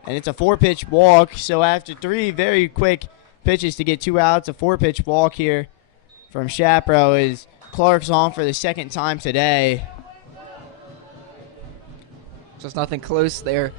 And it's a 4-pitch walk, so after 3 very quick pitches to get 2 outs, a 4-pitch walk here from Shapiro is Clark's on for the second time today. Just nothing close there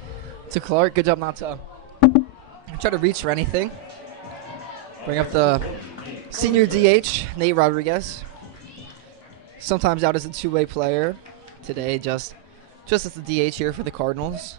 to Clark. Good job not to try to reach for anything. Bring up the senior DH, Nate Rodriguez. Sometimes out as a two-way player. Today, just as the DH here for the Cardinals.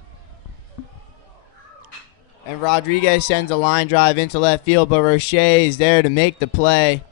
And Rodriguez sends a line drive into left field, but Roche is there to make the play.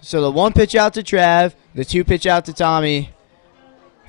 So the 1 pitch out to Trav, the 2 pitch out to Tommy,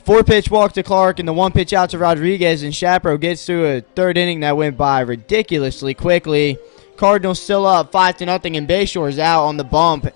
4-pitch walk to Clark, and the 1 pitch out to Rodriguez, and Shapiro gets through a third inning that went by ridiculously quickly. Cardinals still up 5-0, and Bayshore's out on the bump.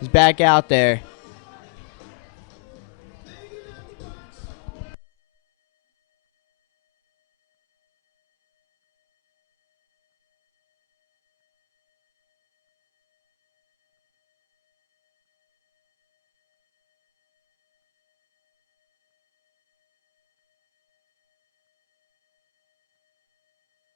He's back out there.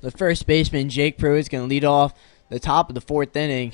The first baseman, Jake Pruitt, is going to lead off the top of the 4th inning.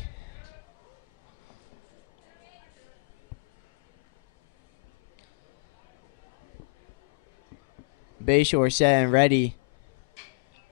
Bayshore set and ready.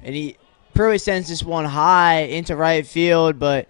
And Pruitt sends this one high into right field, but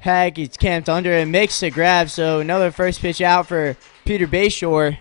Hack is camped under and makes the grab. So another first pitch out for Peter Bayshore.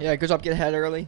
Yeah, good job getting ahead early.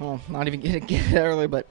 Well, not even get ahead early, but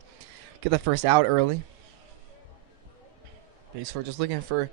get the first out early. Baseball just looking for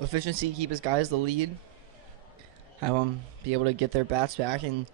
efficiency, keep his guys the lead, have them be able to get their bats back and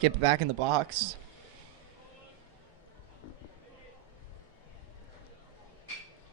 get back in the box.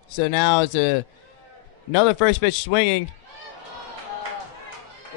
So now it's another first pitch swinging.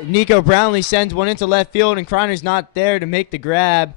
Nico Brownlee sends one into left field, and Kreiner's not there to make the grab.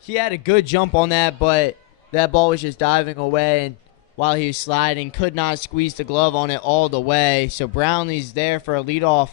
He had a good jump on that, but that ball was just diving away, and while he was sliding, could not squeeze the glove on it all the way. So Brownlee's there for a leadoff.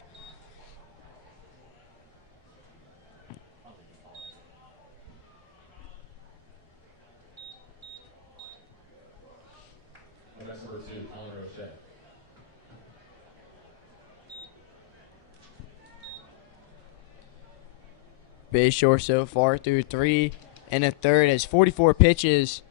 Bayshore so far through 3 1/3 has 44 pitches,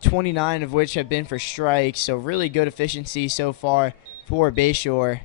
29 of which have been for strikes. So really good efficiency so far for Bayshore.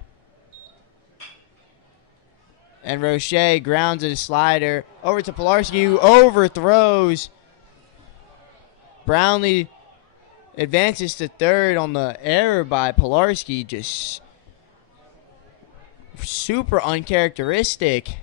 And Roche grounds a slider over to Pilarski, who overthrows. Brownlee advances to third on the error by Pilarski. Just super uncharacteristic.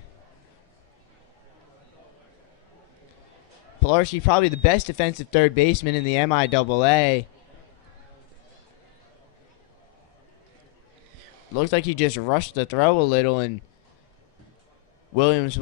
Pilarski probably the best defensive third baseman in the MIAA. Looks like he just rushed the throw a little, and Williams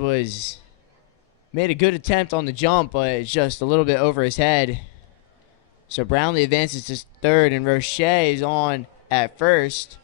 made a good attempt on the jump, but it's just a little bit over his head. So Brownlee advances to third, and Roche is on at first.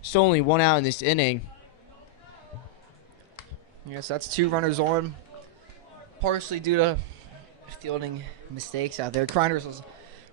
Still only one out in this inning. Yes, that's 2 runners on, partially due to fielding mistakes out there. Kreiner's was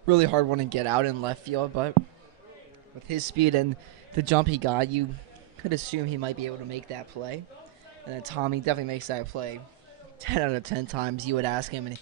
really hard one to get out in left field, but with his speed and the jump he got, you could assume he might be able to make that play. And then Tommy definitely makes that play 10 out of 10 times. You would ask him, and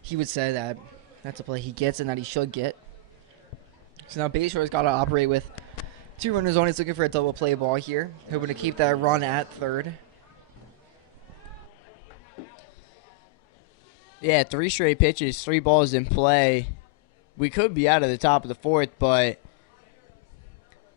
he would say that that's a play he gets and that he should get. So now Bayshore's got to operate with 2 runners on. He's looking for a double play ball here, hoping to keep that run at third. Yeah, 3 straight pitches, 3 balls in play. We could be out of the top of the 4th, but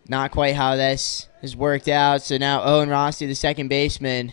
not quite how this has worked out. So now Owen Rossi, the second baseman.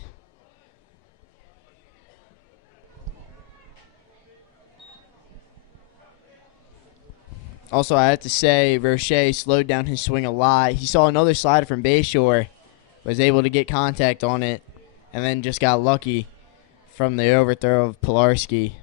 Also, I have to say, Roche slowed down his swing a lot. He saw another slider from Bayshore, was able to get contact on it, and then just got lucky from the overthrow of Pilarski.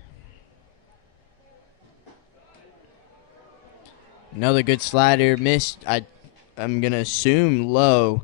Another good slider, missed, I'm going to assume low.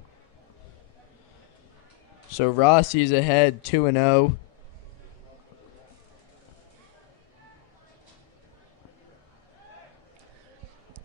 So Rossi's ahead 2-0.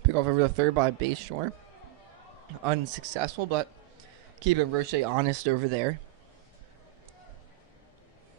Pick off over the third by Bayshore. Unsuccessful, but keeping Roche honest over there.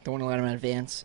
Don't want to let him advance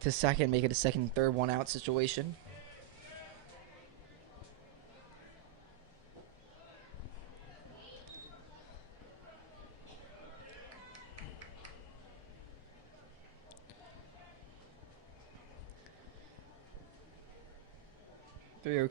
to second, make it a second and third 1-out situation.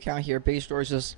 Count here. Bayshore's just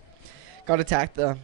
got to attack the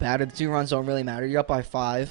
batter. The 2 runs don't really matter. You're up by 5.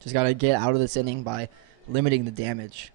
Just got to get out of this inning by limiting the damage.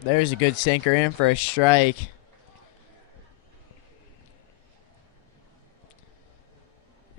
There's a good sinker in for a strike.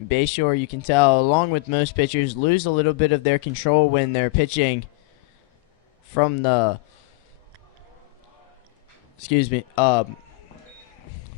Bayshore, you can tell, along with most pitchers, lose a little bit of their control when they're pitching from the,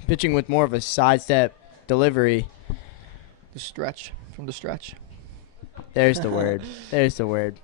pitching with more of a sidestep delivery. The stretch, from the stretch. There's the word. There's the word.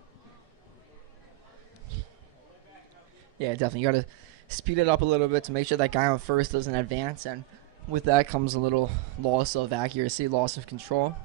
Yeah, definitely. You got to speed it up a little bit to make sure that guy on first doesn't advance, and with that comes a little loss of accuracy, loss of control.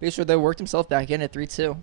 Bayshore, though, worked himself back in at 3-2.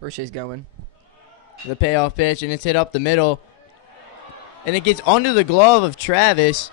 Roche's going. The payoff pitch, and it's hit up the middle. And it gets under the glove of Travis.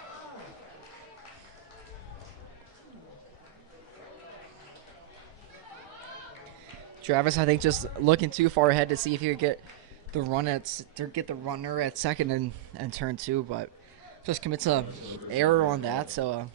Travis, I think, just looking too far ahead to see if he could get the runner at second and turn 2, but just commits a error on that. So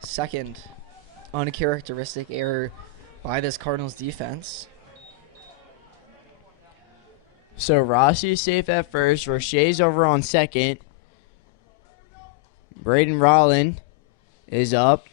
second uncharacteristic error by this Cardinals defense. So Rossi is safe at first. Roche's over on second. Braden Rollin is up.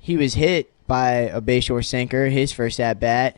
He was hit by a Bayshore sinker his first at bat,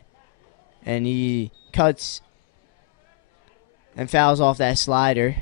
and he cuts and fouls off that slider.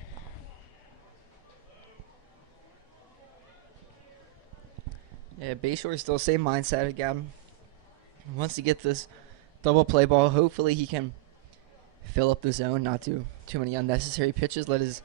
Yeah, Bayshore is still the same mindset again. Once he gets this double play ball, hopefully he can fill up the zone, not do too many unnecessary pitches, let his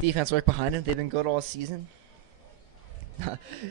defense work behind him. They've been good all season.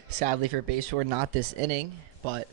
Sadly for Bayshore, not this inning, but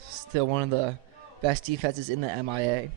still one of the best defenses in the MIA.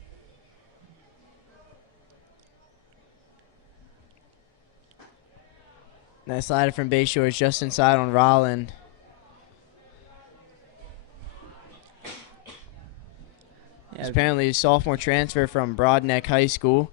That slider from Bayshore is just inside on Rollin. Yeah, apparently a sophomore transfer from Broadneck High School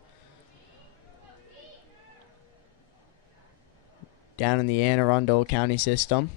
down in the Anne Arundel County system.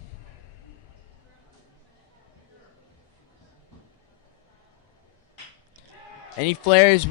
And he flares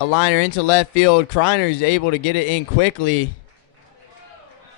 a liner into left field. Kreiner is able to get it in quickly.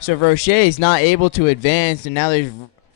So Roche is not able to advance, and now there's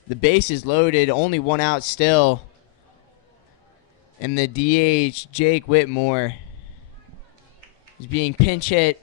the base is loaded, only one out still. And the DH, Jake Whitmore, is being pinch hit.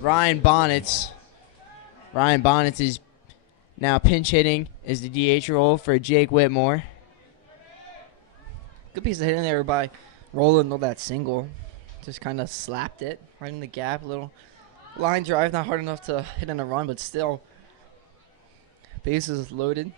Ryan Bonnets is now pinch hitting as the DH role for Jake Whitmore. Good piece of hitting there by Roland on that single. Just kind of slapped it right in the gap. A little line drive, not hard enough to hit in a run, but still. Bases loaded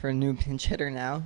for a new pinch hitter now.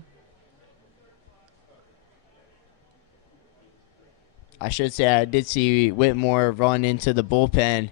I should say I did see Whitmore run into the bullpen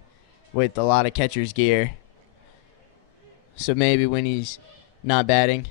with a lot of catcher's gear. So maybe when he's not batting,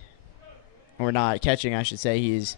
or not catching, I should say, he's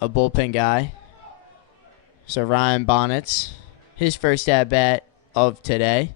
a bullpen guy. So Ryan Bonnets, his first at-bat of today,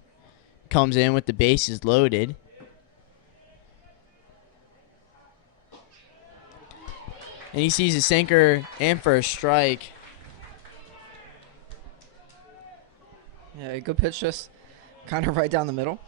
comes in with the bases loaded. And he sees a sinker and for a strike. Yeah, good pitch, just kind of right down the middle.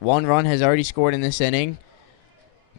One run has already scored in this inning.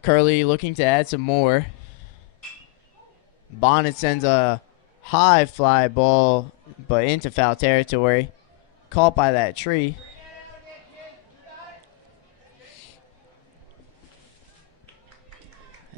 Curley looking to add some more. Bonnet sends a high fly ball, but into foul territory. Caught by that tree.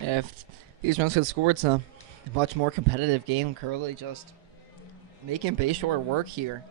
Yeah, if these runs could score, it's a much more competitive game. Curley just making Bayshore work here.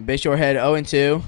Bayshore head 0-2.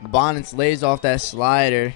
Bonnets lays off that slider.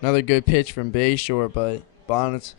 Another good pitch from Bayshore, but Bonnets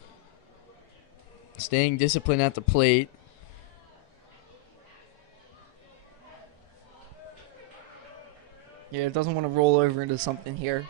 staying disciplined at the plate. Yeah, it doesn't want to roll over into something here.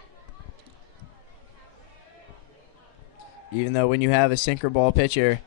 Even though when you have a sinker ball pitcher,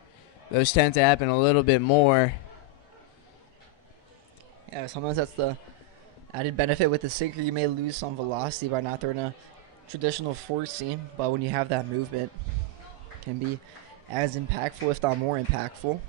those tend to happen a little bit more. Yeah, sometimes that's the added benefit with the sinker. You may lose some velocity by not throwing a traditional four seam, but when you have that movement, it can be as impactful, if not more impactful.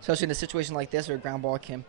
Especially in a situation like this where a ground ball can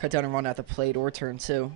cut down and run at the plate or turn two.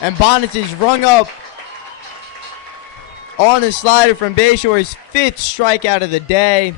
And Bonnets is rung up on the slider from Bayshore's fifth strikeout of the day.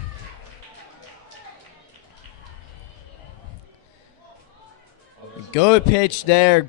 Good pitch there.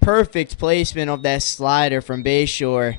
Perfect placement of that slider from Bayshore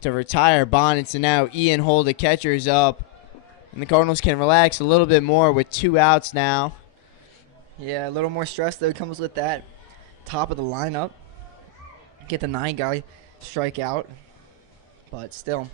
to retire Bonnets. And now Ian Hull, the catcher, is up. And the Cardinals can relax a little bit more with 2 outs now. Yeah, a little more stress, though, comes with that top of the lineup. Get the 9 guy strike out. But still,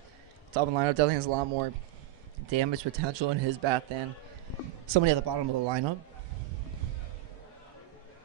top of the lineup definitely has a lot more damage potential in his bat than somebody at the bottom of the lineup.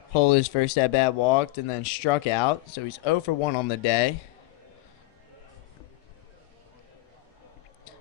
Hole his first at bat walked and then struck out, so he's 0 for 1 on the day.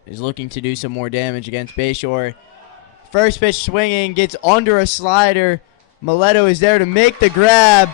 He's looking to do some more damage against Bayshore. First pitch swinging, gets under a slider. Mileto is there to make the grab.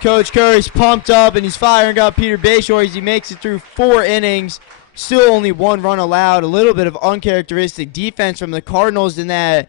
Coach Curry's pumped up and he's firing up Peter Bayshore as he makes it through 4 innings. Still only 1 run allowed. A little bit of uncharacteristic defense from the Cardinals in that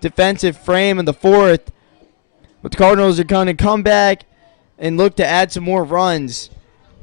defensive frame in the 4th. But the Cardinals are going to come back and look to add some more runs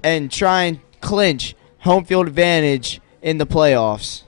and try and clinch home field advantage in the playoffs.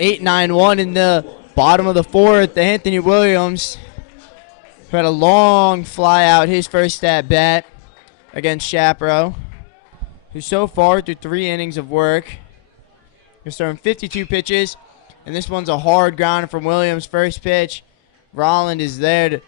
Eight, 9-1 in the bottom of the 4th. Anthony Williams, who had a long fly out his first at bat against Chaparral, who so far through 3 innings of work has thrown 52 pitches, and this one's a hard grounder from Williams. First pitch, Rolland is there to,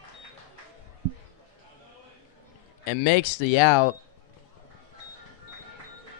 and makes the out.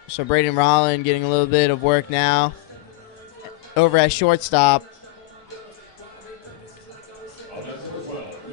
So Braden Rolland getting a little bit of work now over at shortstop.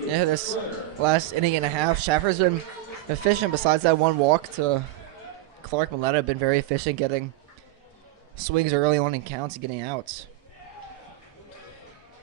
Yeah, this last inning and a half, Schaffer's been efficient. Besides that 1 walk to Clark, Mileto have been very efficient getting swings early on in counts and getting outs.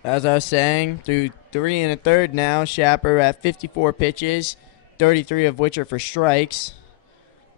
As I was saying, through 3 1/3 now, Schapper at 54 pitches, 33 of which are for strikes.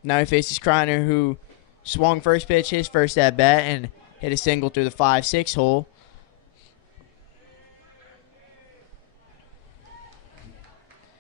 Now he faces Kreiner, who swung first pitch, his first at bat, and hit a single through the 5-6 hole.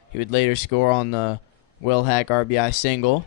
He would later score on the Will Hack RBI single.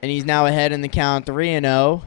And he's now ahead in the count 3-0.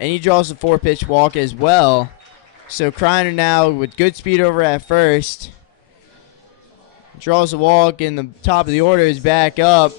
And he draws a 4-pitch walk as well. So Kreiner now with good speed over at first. Draws a walk, and the top of the order is back up.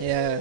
Yeah.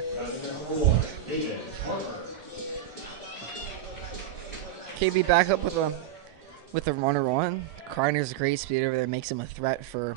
KB back up with a runner on. Kreiner's great speed over there makes him a threat for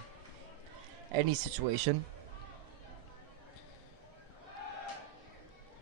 any situation.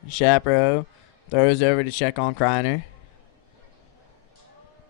Shapiro throws over to check on Kreiner.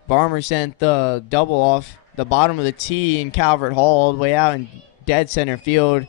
Barmer sent the double off the bottom of the tee in Calvert Hall all the way out in dead center field.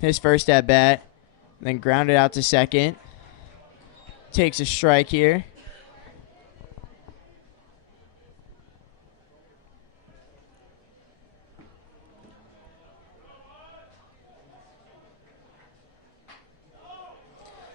His first at bat. Then grounded out to second. Takes a strike here.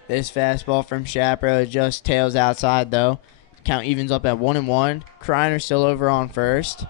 This fastball from Shapiro just tails outside though. Count evens up at 1-1. Kreiner still over on first.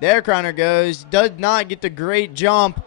There Kreiner goes. Does not get the great jump.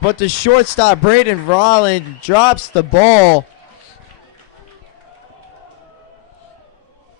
But the shortstop, Braden Rolland, drops the ball.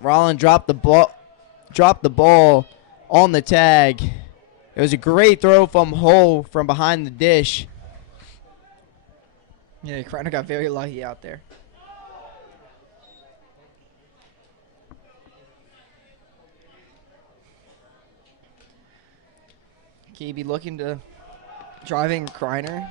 Rolland dropped the ball on the tag. It was a great throw from Hull from behind the dish. Yeah, Kreiner got very lucky out there. KB looking to driving Kreiner.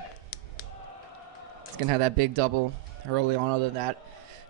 He's going to have that big double early on, other than that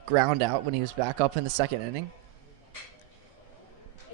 ground out when he was back up in the second inning.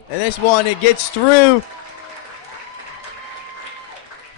And this one, it gets through.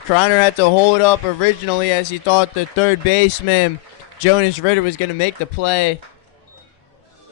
Kreiner had to hold up originally as he thought the third baseman, Jonas Ritter, was going to make the play.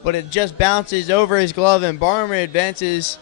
But it just bounces over his glove, and Barmer advances.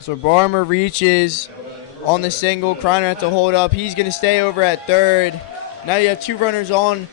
So Barmer reaches on the single. Kreiner had to hold up. He's going to stay over at third. Now you have 2 runners on,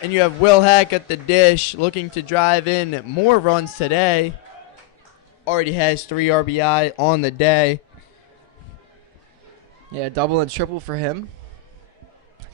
and you have Will Hack at the dish looking to drive in more runs today. Already has 3 RBI on the day. Yeah, double and triple for him.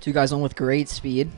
2 guys on with great speed.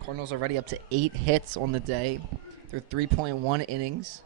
Cardinals already up to 8 hits on the day. They're 3.1 innings.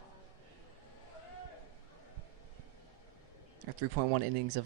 Or 3.1 innings of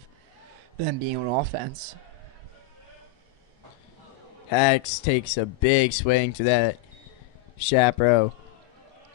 them being on offense. Hacks takes a big swing to that Shapiro.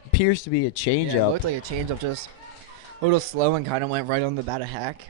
Appears to be a changeup. Yeah, it looked like a changeup, just a little slow and kind of went right on the bat of Hack.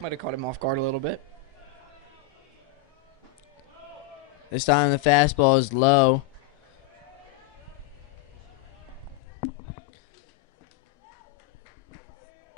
Might have caught him off guard a little bit. This time the fastball is low.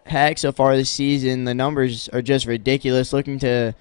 Hack so far this season, the numbers are just ridiculous, looking to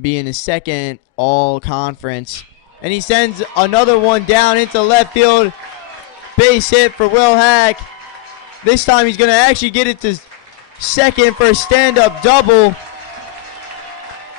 be in his second all-conference. And he sends another one down into left field. Base hit for Will Hack. This time he's going to actually get it to second for a stand-up double.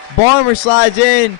Barmer slides in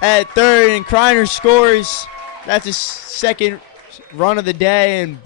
at third, and Kreiner scores. That's his second run of the day, and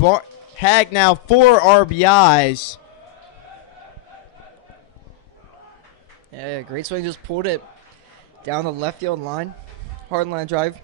Hack now 4 RBIs. Yeah, great swing. Just pulled it down the left field line. Hard line drive.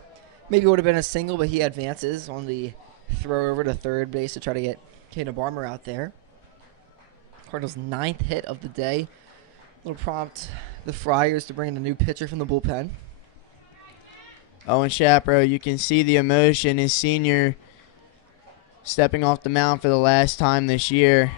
Maybe would have been a single, but he advances on the throw over to third base to try to get Kana Barmer out there. Cardinals' 9th hit of the day. Little prompt the Friars to bring in a new pitcher from the bullpen. Owen Shapiro, you can see the emotion. His senior stepping off the mound for the last time this year.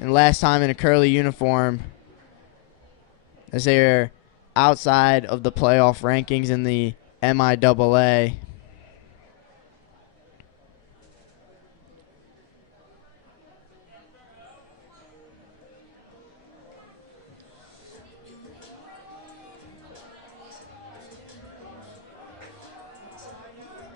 And last time in a Curley uniform, as they're outside of the playoff rankings in the MIAA.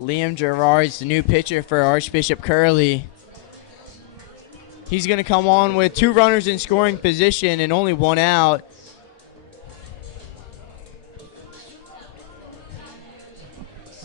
Liam Gerard's the new pitcher for Archbishop Curley. He's going to come on with 2 runners in scoring position and only 1 out.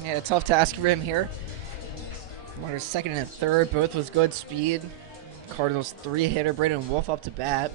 Yeah, a tough task for him here. Runners second and third, both with good speed. Cardinals 3-hitter, Braden Wolf up to bat.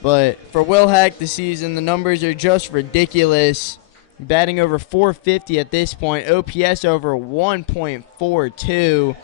But for Will Hack this season, the numbers are just ridiculous. Batting over 450 at this point. OPS over 1.42.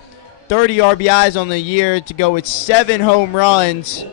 30 RBIs on the year to go with 7 home runs.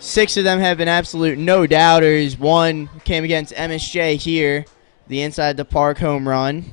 6 of them have been absolute no-doubters. 1 came against MSJ here, the inside the park home run.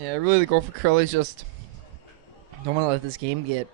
Yeah, really the goal for Curley is just don't want to let this game get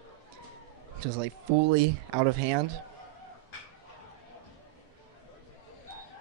just like fully out of hand.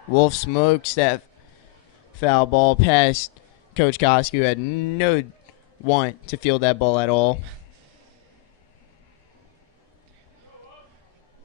Wolf smokes that foul ball past Coach Koski, who had no want to field that ball at all.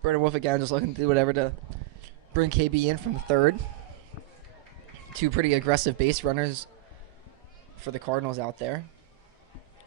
Brandon Wolf again just looking to do whatever to bring KB in from third. Two pretty aggressive base runners for the Cardinals out there.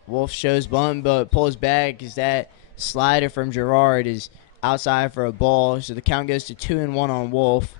Wolf shows bunt, but pulls back because that slider from Gerard is outside for a ball. So the count goes to 2-1 on Wolf.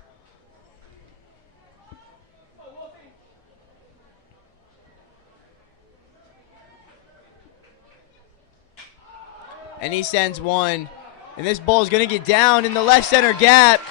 And he sends one. And this ball is going to get down in the left center gap.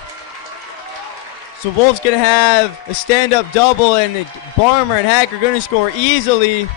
So Wolf's going to have a stand-up double, and Barmer and Hack are going to score easily.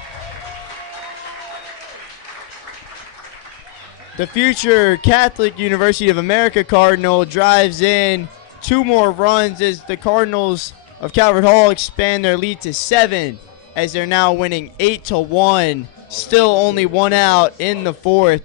The future Catholic University of America Cardinal drives in 2 more runs as the Cardinals of Calvert Hall expand their lead to 7, as they're now winning 8-1. Still only 1 out in the 4th.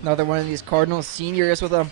Another one of these Cardinals seniors with a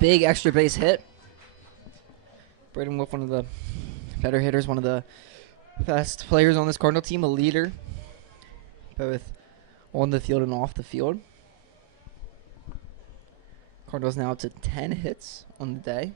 big extra base hit. Braden Wolf, one of the better hitters, one of the best players on this Cardinal team, a leader, both on the field and off the field. Cardinals now up to 10 hits on the day.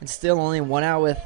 And still only 1 out with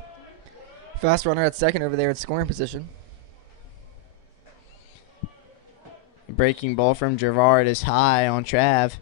fast runner at second over there at scoring position. Breaking ball from Gerard is high on Trav.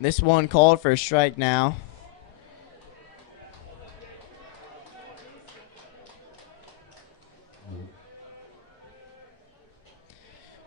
This one called for a strike now.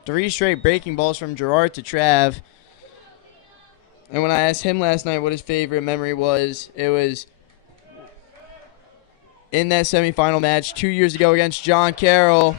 Three straight breaking balls from Gerard to Trav. And when I asked him last night what his favorite memory was, it was in that semifinal match 2 years ago against John Carroll.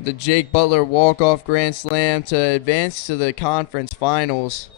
The Jake Butler walk-off grand slam to advance to the conference finals.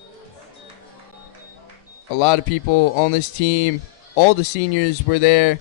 A lot of people on this team, all the seniors were there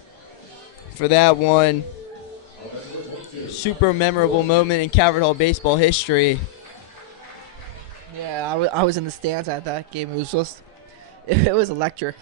for that one. Super memorable moment in Calvert Hall baseball history. Yeah, I was in the stands at that game. It was electric.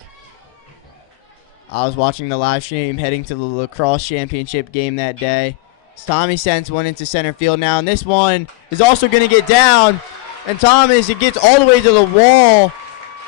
I was watching the live stream heading to the lacrosse championship game that day. Tommy sends one into center field now, and this one is also going to get down. And Thomas, it gets all the way to the wall.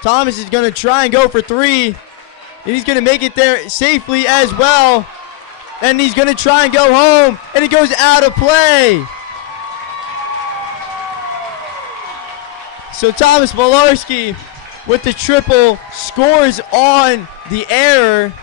Thomas is going to try and go for 3. And he's going to make it there safely as well. And he's going to try and go home, and it goes out of play. So Thomas Bolarski with the triple scores on the error.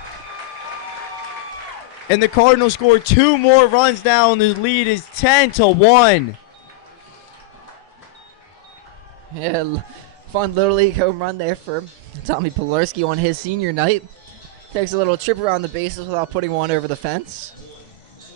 And the Cardinals score 2 more runs now, and the lead is 10-1. Yeah, fun Little League home run there for Tommy Polarski on his senior night. Takes a little trip around the bases without putting one over the fence.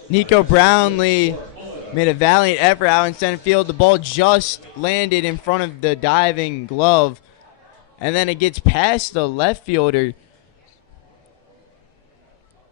Nico Brownlee made a valiant effort out in center field. The ball just landed in front of the diving glove. And then it gets past the left fielder,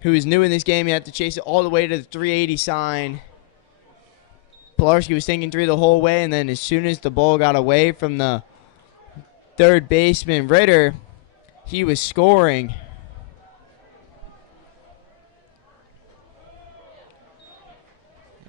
who is new in this game. You have to chase it all the way to the 380 sign. Polarski was thinking 3 the whole way, and then as soon as the ball got away from the third baseman, Ritter, he was scoring.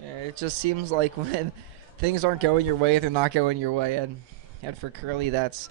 It just seems like when things aren't going your way, they're not going your way. And for Curley, that's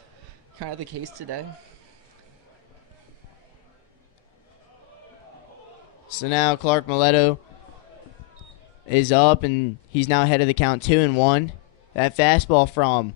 kind of the case today. So now Clark Mileto is up, and he's now ahead of the count 2-1. That fastball from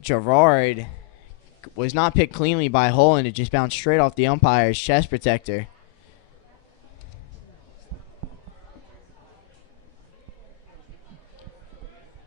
Gerard was not picked cleanly by Hull, and it just bounced straight off the umpire's chest protector.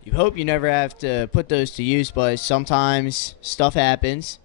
You hope you never have to put those to use, but sometimes stuff happens.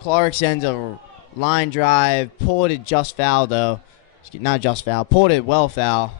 Clark sends a line drive, pulled it just foul though. Not just foul, pulled it well foul.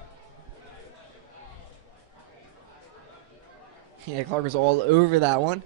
Yeah, Clark was all over that one.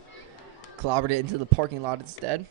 Clobbered it into the parking lot instead.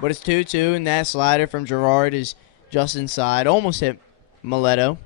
But it's 2-2, and that slider from Gerard is just inside. Almost hit Mileto.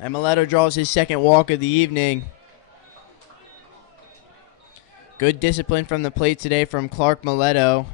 And Mileto draws his second walk of the evening. Good discipline from the plate today from Clark Mileto.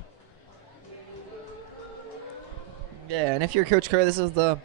Yeah, and if you're Coach Kerr, this is the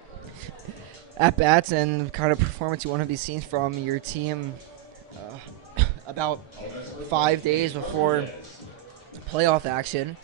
at-bats and kind of performance you want to be seen from your team about 5 days before playoff action.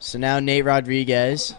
So now Nate Rodriguez.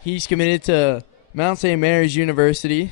He's committed to Mount St. Mary's University.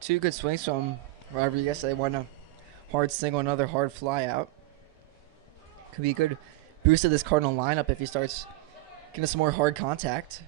Two good swings from Rodriguez. They want a hard single, another hard fly out. Could be a good boost to this Cardinal lineup if he starts getting some more hard contact.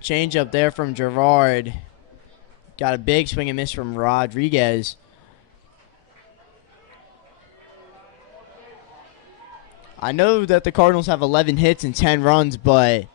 Change up there from Gerard. Got a big swing and miss from Rodriguez. I know that the Cardinals have 11 hits and 10 runs, but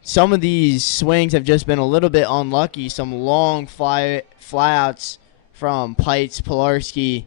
some of these swings have just been a little bit unlucky. Some long flyouts from Pites, Pilarski,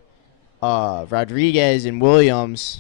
Rodriguez, and Williams.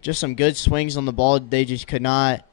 Just some good swings on the ball. They just could not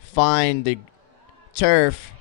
find the turf.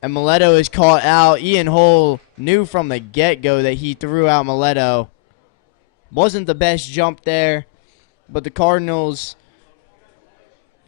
And Mileto is caught out. Ian Hull knew from the get-go that he threw out Mileto. Wasn't the best jump there, but the Cardinals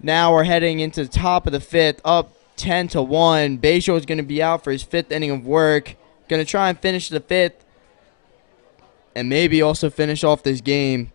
now are heading into the top of the fifth, up 10-1. Bayshore is going to be out for his fifth inning of work. Going to try and finish the fifth and maybe also finish off this game.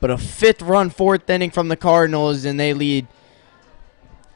But a fifth-run fourth inning from the Cardinals, and they lead.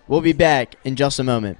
We'll be back in just a moment.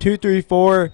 Two, three, four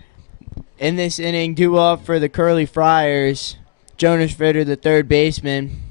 in this inning, due up for the Curley Friars. Jonas Ritter, the third baseman.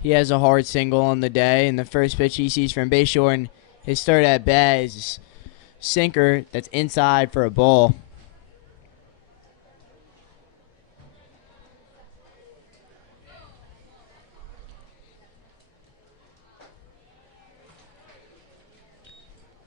He has a hard single on the day, and the first pitch he sees from Bayshore, and his third at bat is sinker that's inside for a ball.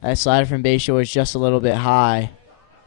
That slider from Bayshore is just a little bit high.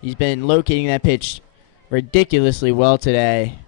He's been locating that pitch ridiculously well today.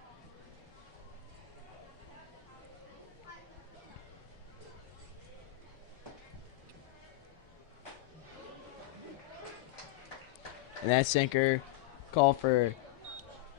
And that sinker call for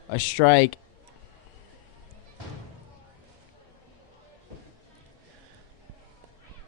a strike.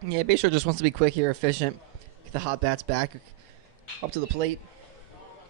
Yeah, Bayshore just wants to be quick here, efficient. Get the hot bats back up to the plate.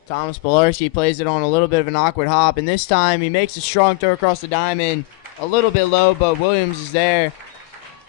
Thomas Pilarski plays it on a little bit of an awkward hop, and this time he makes a strong throw across the diamond. A little bit low, but Williams is there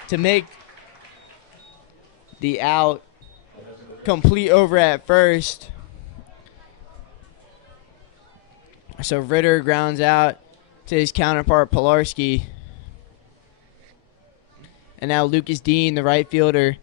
to make the out complete over at first. So Ritter grounds out to his counterpart Pilarski. And now Lucas Dean, the right fielder.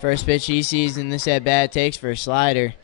First pitch he sees in this at bat takes for a slider.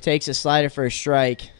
Takes a slider for a strike.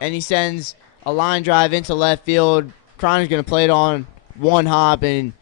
And he sends a line drive into left field. Croner's going to play it on one hop, and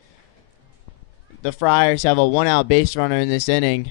the Friars have a one-out base runner in this inning.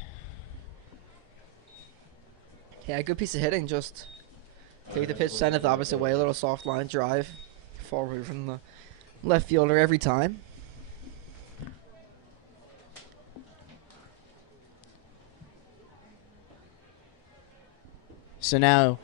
Yeah, good piece of hitting. Just take the pitch, send it the opposite way. A little soft line drive forward from the left fielder every time. So now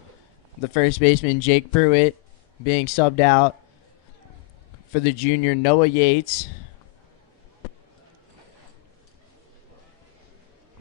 the first baseman, Jake Pruitt, being subbed out for the junior Noah Yates.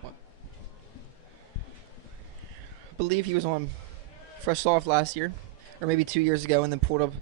I believe he was on fresh off last year, or maybe 2 years ago, and then pulled up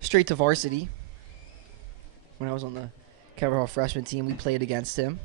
straight to varsity. When I was on the Calvert Hall freshman team, we played against him.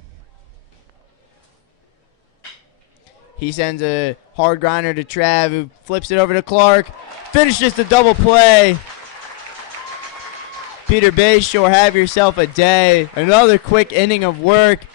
He sends a hard grinder to Trav, who flips it over to Clark. Finishes the double play. Peter Bayshore, have yourself a day. Another quick inning of work.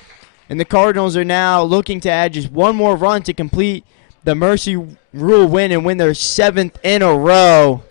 And the Cardinals are now looking to add just one more run to complete the Mercy Rule win and win their 7th in a row.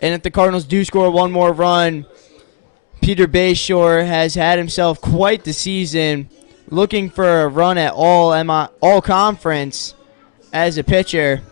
And if the Cardinals do score one more run, Peter Bayshore has had himself quite the season, looking for a run at all conference as a pitcher.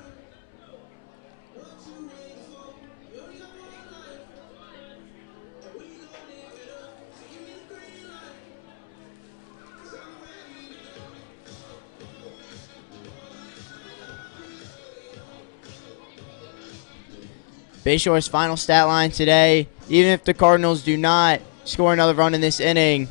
Bayshore's final stat line today, even if the Cardinals do not score another run in this inning: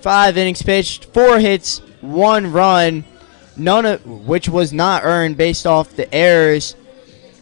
5 innings pitched, 4 hits, 1 run, none of which was not earned based off the errors,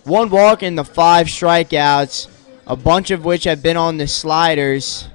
1 walk and the 5 strikeouts, a bunch of which have been on the sliders.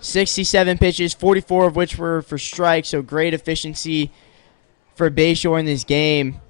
67 pitches, 44 of which were for strikes, so great efficiency for Bayshore in this game.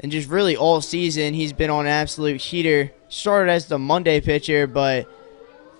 And just really all season, he's been on an absolute heater. Started as the Monday pitcher, but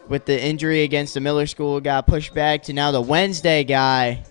with the injury against the Miller School, got pushed back to now the Wednesday guy.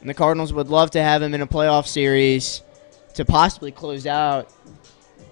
And the Cardinals would love to have him in a playoff series to possibly close out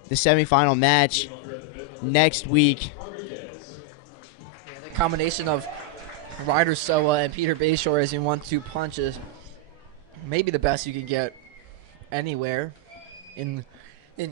the semifinal match next week. Yeah, the combination of Ryder Soa and Peter Bayshore as your 1-2 punch is maybe the best you can get anywhere in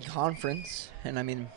conference. And I mean,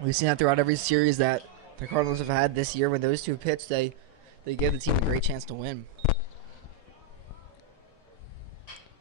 we've seen that throughout every series that the Cardinals have had this year. When those two pitch, they give the team a great chance to win.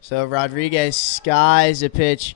So Rodriguez skies a pitch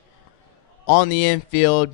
on the infield.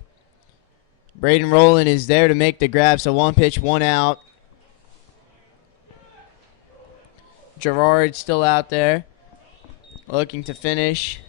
Braden Rowland is there to make the grab, so 1 pitch, 1 out. Gerard still out there looking to finish.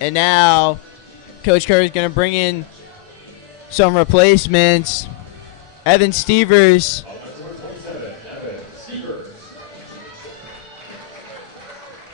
And now Coach Curry is going to bring in some replacements. Evan Stevers.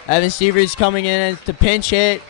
Evan Stevers coming in to pinch hit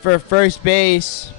for first base.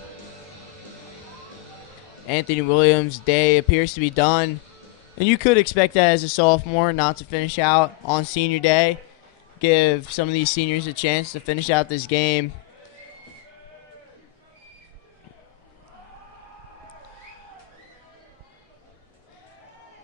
Anthony Williams' day appears to be done. And you could expect that as a sophomore not to finish out on senior day. Give some of these seniors a chance to finish out this game.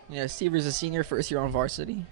Yeah, Stevers a senior, first year on varsity.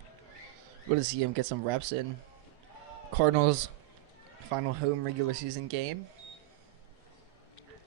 Good to see him get some reps in Cardinals' final home regular season game.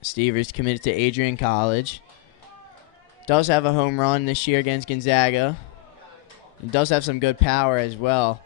Stevers committed to Adrian College. Does have a home run this year against Gonzaga. And does have some good power as well.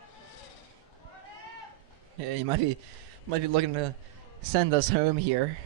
Yeah, he might be looking to send us home here.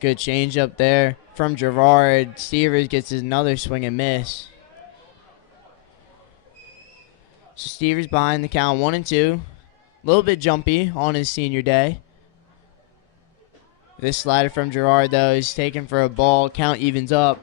Good change up there from Gerard. Stevers gets another swing and miss. So Stevers behind the count 1-2. A little bit jumpy on his senior day. This slider from Gerard, though, is taken for a ball. Count evens up.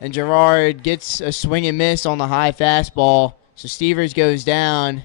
And Gerard gets a swing and miss on the high fastball. So Stevers goes down.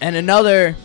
And another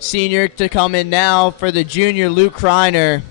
senior to come in now for the junior, Luke Kreiner.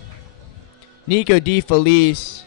Nico DeFelice.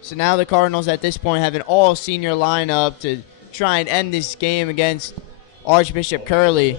So now the Cardinals at this point have an all-senior lineup to try and end this game against Archbishop Curley.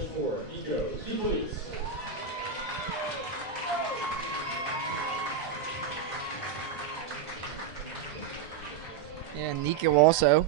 And Nico also.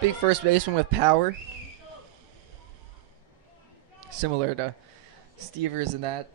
Big first baseman with power. Similar to Stevers in that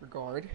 regard.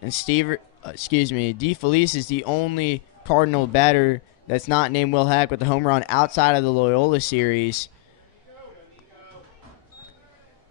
And DeFelice is the only Cardinal batter that's not named Will Hack with the home run outside of the Loyola series.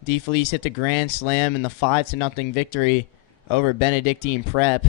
DeFelice hit the grand slam in the 5-0 victory over Benedictine Prep.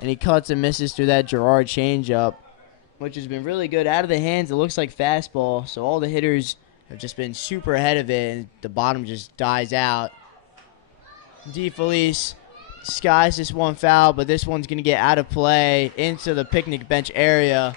And he cuts and misses through that Gerard changeup, which has been really good. Out of the hands, it looks like fastball, so all the hitters have just been super ahead of it, and the bottom just dies out. DeFelice skies this one foul, but this one's going to get out of play into the picnic bench area.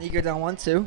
Nico down 1-2.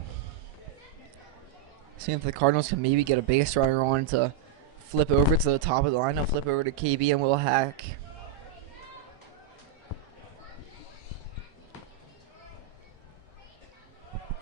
Seeing if the Cardinals can maybe get a base runner on to flip over to the top of the lineup, flip over to KB and Will Hack.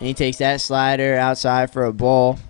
And he takes that slider outside for a ball.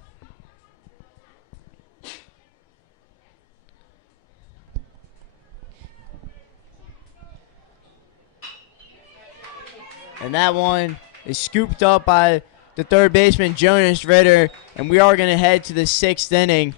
And that one is scooped up by the third baseman, Jonas Ritter. And we are going to head to the 6th inning.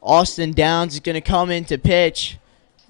Austin Downs is going to come in to pitch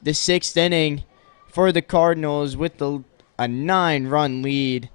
the 6th inning for the Cardinals with a 9-run lead.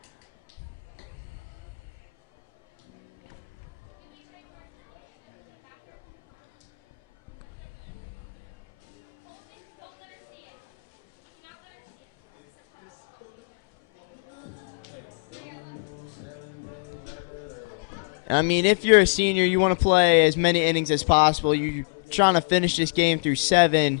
I mean, if you're a senior, you want to play as many innings as possible. You're trying to finish this game through 7.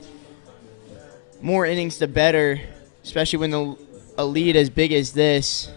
More innings, the better, especially when a lead as big as this.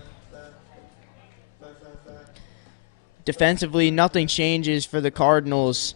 Defensively, nothing changes for the Cardinals.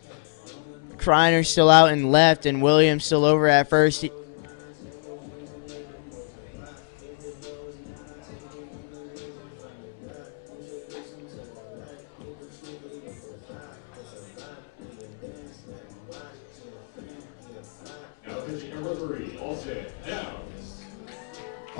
Kreiner's still out in left, and Williams still over at first.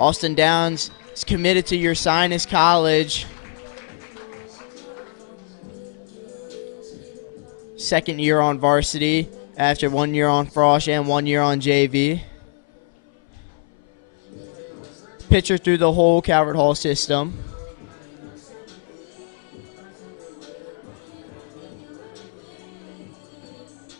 Austin Downs is committed to Ursinus College. Second year on varsity after 1 year on Frosh and 1 year on JV. Pitcher through the whole Calvert Hall system.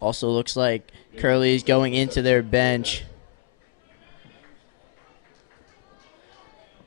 Also looks like Curley is going into their bench.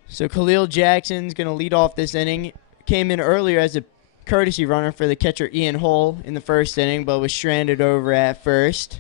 So Khalil Jackson's going to lead off this inning. Came in earlier as a courtesy runner for the catcher Ian Hull in the first inning, but was stranded over at first.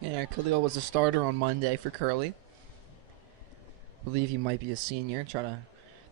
Yeah, Khalil was a starter on Monday for Curley. Believe he might be a senior. Try to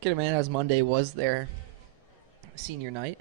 get him in as Monday was their senior night.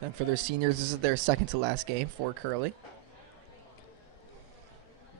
Then for their seniors, this is their second to last game for Curley.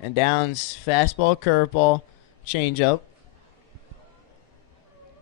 And Downs fastball, curveball, changeup.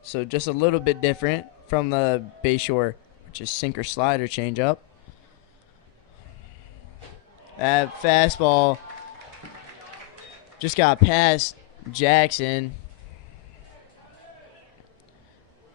So just a little bit different from the Bayshore, which is sinker slider changeup. That fastball just got past Jackson.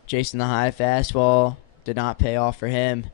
Chasing the high fastball did not pay off for him.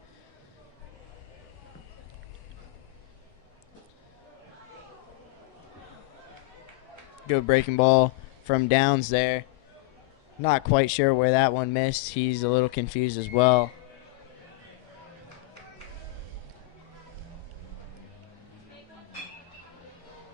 Good breaking ball from Downs there. Not quite sure where that one missed. He's a little confused as well.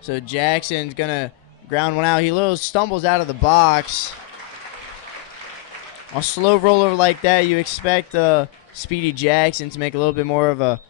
So Jackson's going to ground one out. He little stumbles out of the box. A slow roller like that, you expect Speedy Jackson to make a little bit more of a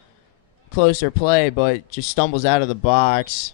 closer play, but just stumbles out of the box.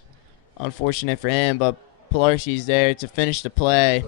Unfortunate for him, but Pilarski's there to finish the play.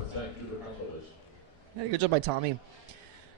Yeah, good job by Tommy.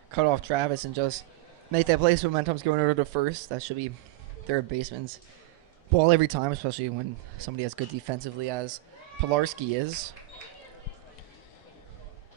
Cut off Travis and just make that play. So momentum's going over to first. That should be third baseman's ball every time, especially when somebody as good defensively as Pilarski is.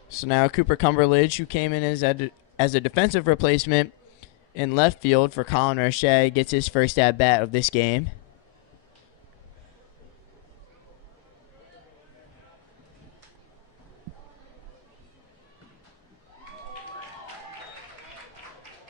So now Cooper Cumberledge, who came in as a defensive replacement in left field for Colin Roche, gets his first at-bat of this game.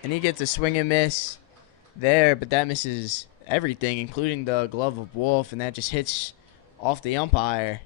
And he gets a swing and miss there, but that misses everything, including the glove of Wolf, and that just hits off the umpire.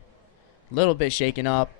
A little bit shaken up.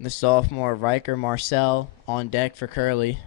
The sophomore Riker Marcel on deck for Curley.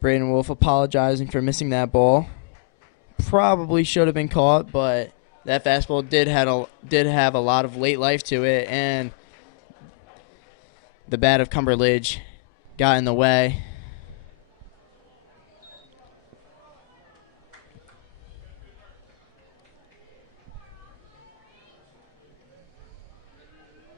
Braden Wolf apologizing for missing that ball. Probably should have been caught, but that fastball did have a lot of late life to it, and the bat of Cumberledge got in the way.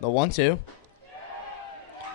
The 1-2.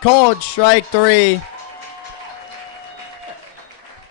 Called strike three.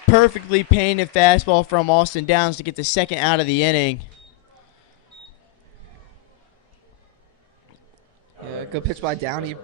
Perfectly painted fastball from Austin Downs to get the second out of the inning. Yeah, good pitch by Downey.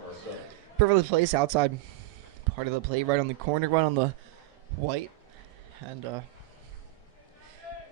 Perfectly placed outside part of the plate, right on the corner, right on the white. And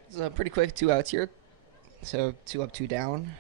it's a pretty quick 2 outs here. So 2 up, 2 down.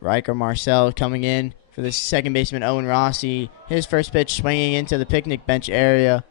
Riker Marcel coming in for the second baseman Owen Rossi. His first pitch swinging into the picnic bench area.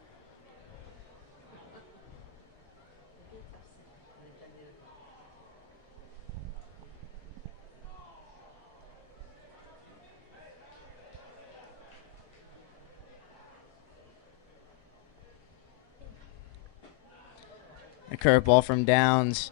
A curveball from Downs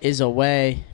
is away.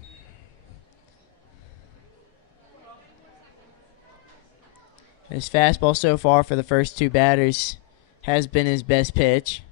His fastball so far for the first 2 batters has been his best pitch.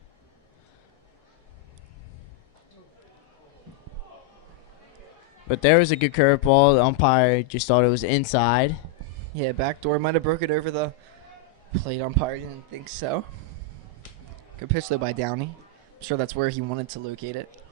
But there was a good curveball. The umpire just thought it was inside. Yeah, backdoor might have broke it over the plate. Umpire didn't think so. Good pitch, though, by Downey. I'm sure that's where he wanted to locate it.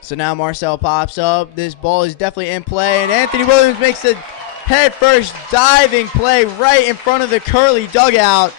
So now Marcel pops up. This ball is definitely in play, and Anthony Williams makes the head first diving play right in front of the Curley dugout.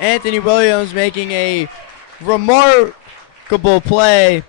Anthony Williams making a remarkable play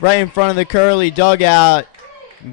right in front of the Curley dugout.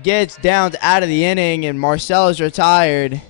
Gets down to out of the inning, and Marcella's retired.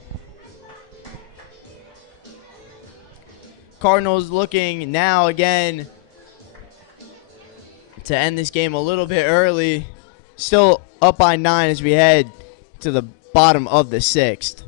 Cardinals looking now again to end this game a little bit early. Still up by 9 as we head to the bottom of the 6th.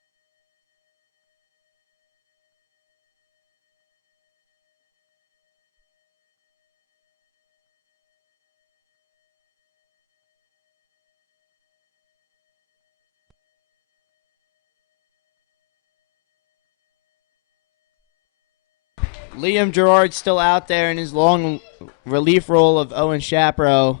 Liam Gerard still out there in his long relief role of Owen Shapiro.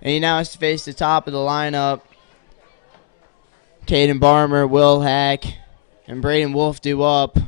And he now has to face the top of the lineup. Caden Barmer, Will Hack, and Braden Wolf due up.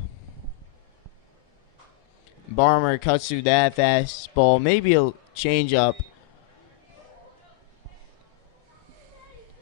Barmer cuts through that fastball. Maybe a changeup.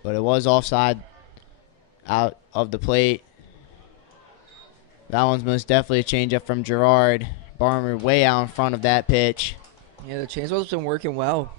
But it was offside out of the plate. That one's most definitely a changeup from Gerard. Barmer way out in front of that pitch. Yeah, the changeup's been working well.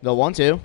The 1-2.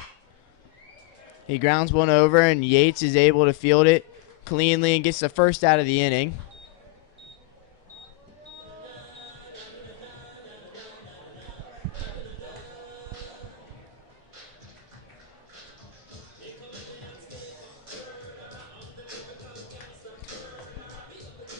He grounds one over, and Yates is able to field it cleanly and gets the first out of the inning.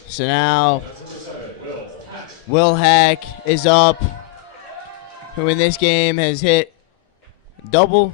So now Will Hack is up, who in this game has hit single,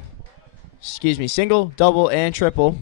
double, and triple.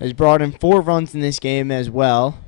Has brought in 4 runs in this game as well.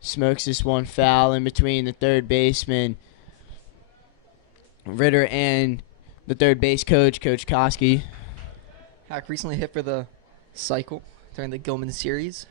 Smokes this one foul in between the third baseman, Ritter, and the third base coach, Coach Koski. Hack recently hit for the cycle during the Gilman series.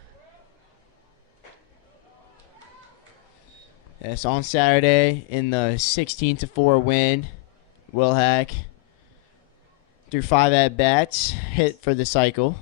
Yes, on Saturday in the 16-4 win, Will Hack threw 5 at-bats, hit for the cycle,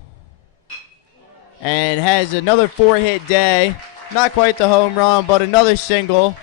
and has another 4-hit day. Not quite the home run, but another single.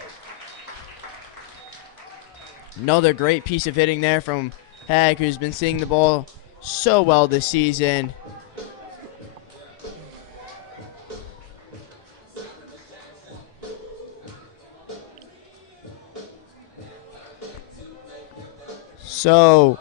Another great piece of hitting there from Hack, who's been seeing the ball so well this season. So,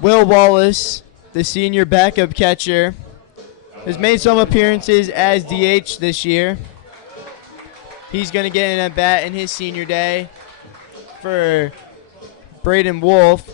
Will Wallace, the senior backup catcher, has made some appearances as DH this year. He's going to get an at-bat in his senior day for Braden Wolf.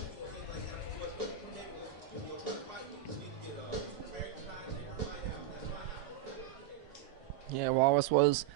Yeah, Wallace was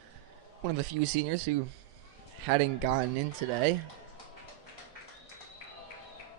one of the few seniors who hadn't gotten in today.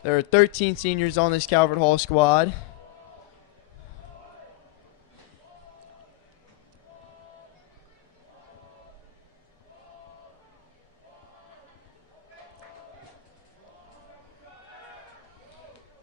There are 13 seniors on this Calvert Hall squad.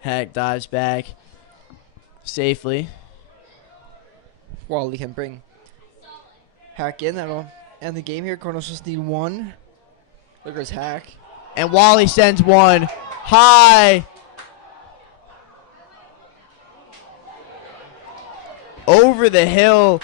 Hack dives back safely. Wally can bring Hack in. That'll end the game here. Cardinals just need 1. Look at Hack. And Wally sends one high over the hill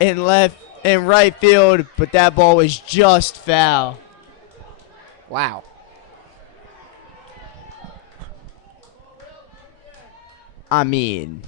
in in right field, but that ball was just foul. Wow. I mean,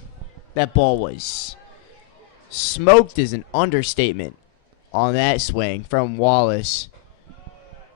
that ball was smoked is an understatement on that swing from Wallace,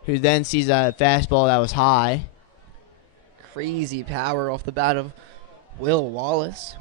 who then sees a fastball that was high. Crazy power off the bat of Will Wallace.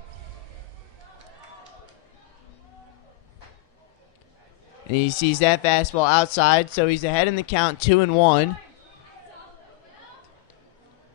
And he sees that fastball outside, so he's ahead in the count, 2-1.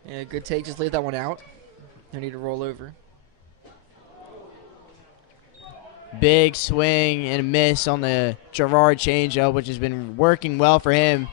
Yeah, good take. Just leave that one out. No need to roll over. Big swing and a miss on the Gerard changeup, which has been working well for him.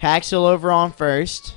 Haxel over on first.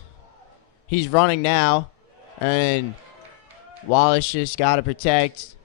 He's running now, and Wallace just got to protect.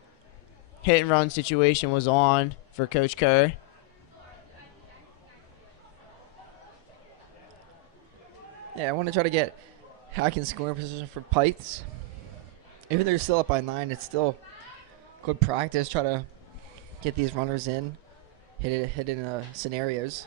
Hit and run situation was on for Coach Kerr. Yeah, I want to try to get Hack in scoring position for Pites. Even though you're still up by 9, it's still good practice. Try to get these runners in, hit in scenarios.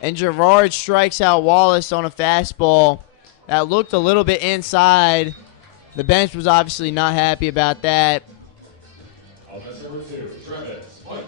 And Gerard strikes out Wallace on a fastball that looked a little bit inside. The bench was obviously not happy about that. Offense number 2, Travis White.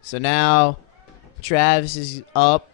So now Travis is up.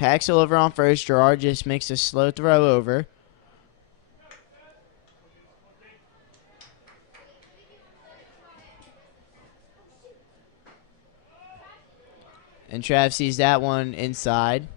Haxel over on first. Gerard just makes a slow throw over. And Trav sees that one inside.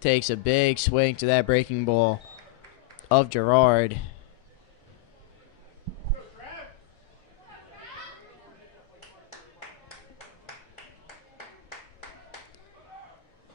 Takes a big swing to that breaking ball of Gerard.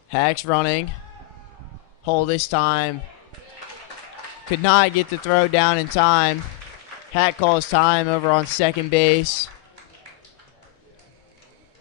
Hack's running. Hole this time. Could not get the throw down in time. Hack calls time over on second base.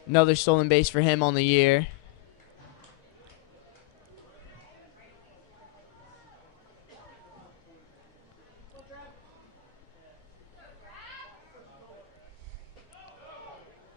Another stolen base for him on the year.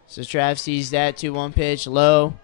So Trav sees that 2-1 pitch low.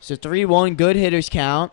So 3-1, good hitters count.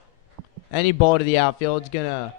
Any ball to the outfield is going to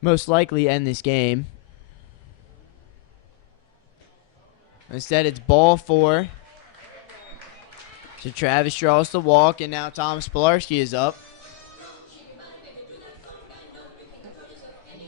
most likely end this game. Instead, it's ball 4. So Travis draws the walk, and now Thomas Pilarski is up.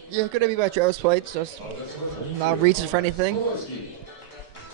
Yeah, good to be by Travis White. Just not reaching for anything.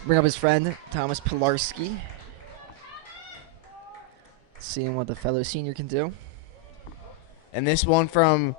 Bring up his friend, Thomas Pilarski. Seeing what the fellow senior can do. And this one from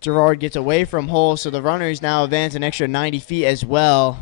Gerard gets away from hole, so the runners now advance an extra 90 feet as well.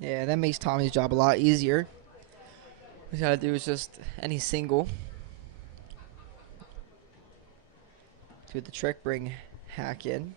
Yeah, that makes Tommy's job a lot easier. What he's got to do is just any single. Do the trick, bring Hack in.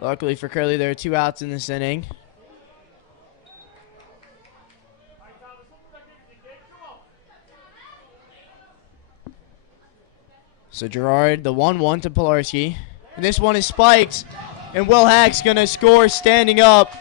Luckily for Curley, there are 2 outs in this inning. So Gerard, the 1-1 to Pilarski. And this one is spiked. And Will Hack's going to score standing up.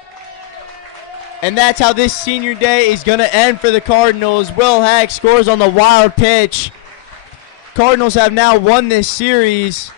And that's how this senior day is going to end for the Cardinals. Will Hack scores on the wild pitch. Cardinals have now won this series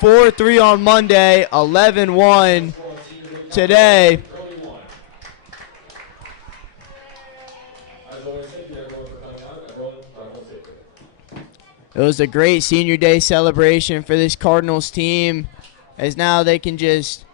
4-3 on Monday, 11-1 today. It was a great senior day celebration for this Cardinals team, as now they can just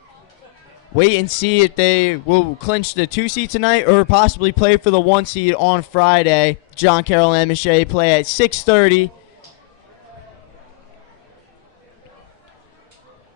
wait and see if they will clinch the 2 seed tonight or possibly play for the 1 seed on Friday. John Carroll and Miche play at 6:30.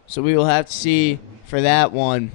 So we will have to see for that one.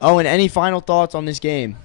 Oh, and any final thoughts on this game?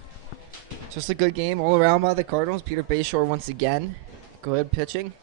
Just a good game all around by the Cardinals. Peter Bayshore once again. Good pitching.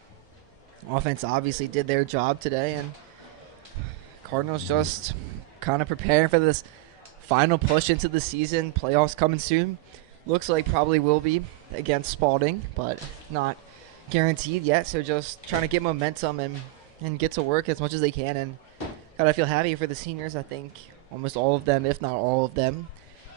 Offense obviously did their job today, and Cardinals just kind of preparing for this final push into the season. Playoffs coming soon. Looks like probably will be against Spalding, but not guaranteed yet. So just trying to get momentum and get to work as much as they can. And gotta feel happy for the seniors. I think almost all of them, if not all of them,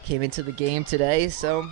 came into the game today. So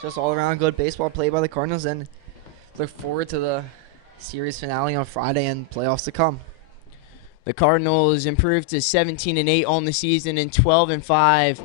just all around good baseball played by the Cardinals, and look forward to the series finale on Friday and playoffs to come. The Cardinals improved to 17-8 on the season and 12-5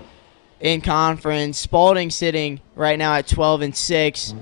in conference. Spalding sitting right now at 12-6,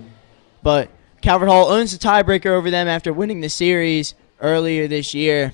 but Calvert Hall owns the tiebreaker over them after winning the series earlier this year.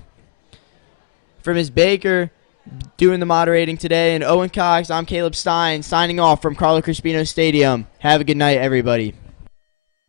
For Ms. Baker doing the moderating today, and Owen Cox, I'm Caleb Stein signing off from Carlo Crispino Stadium. Have a good night, everybody.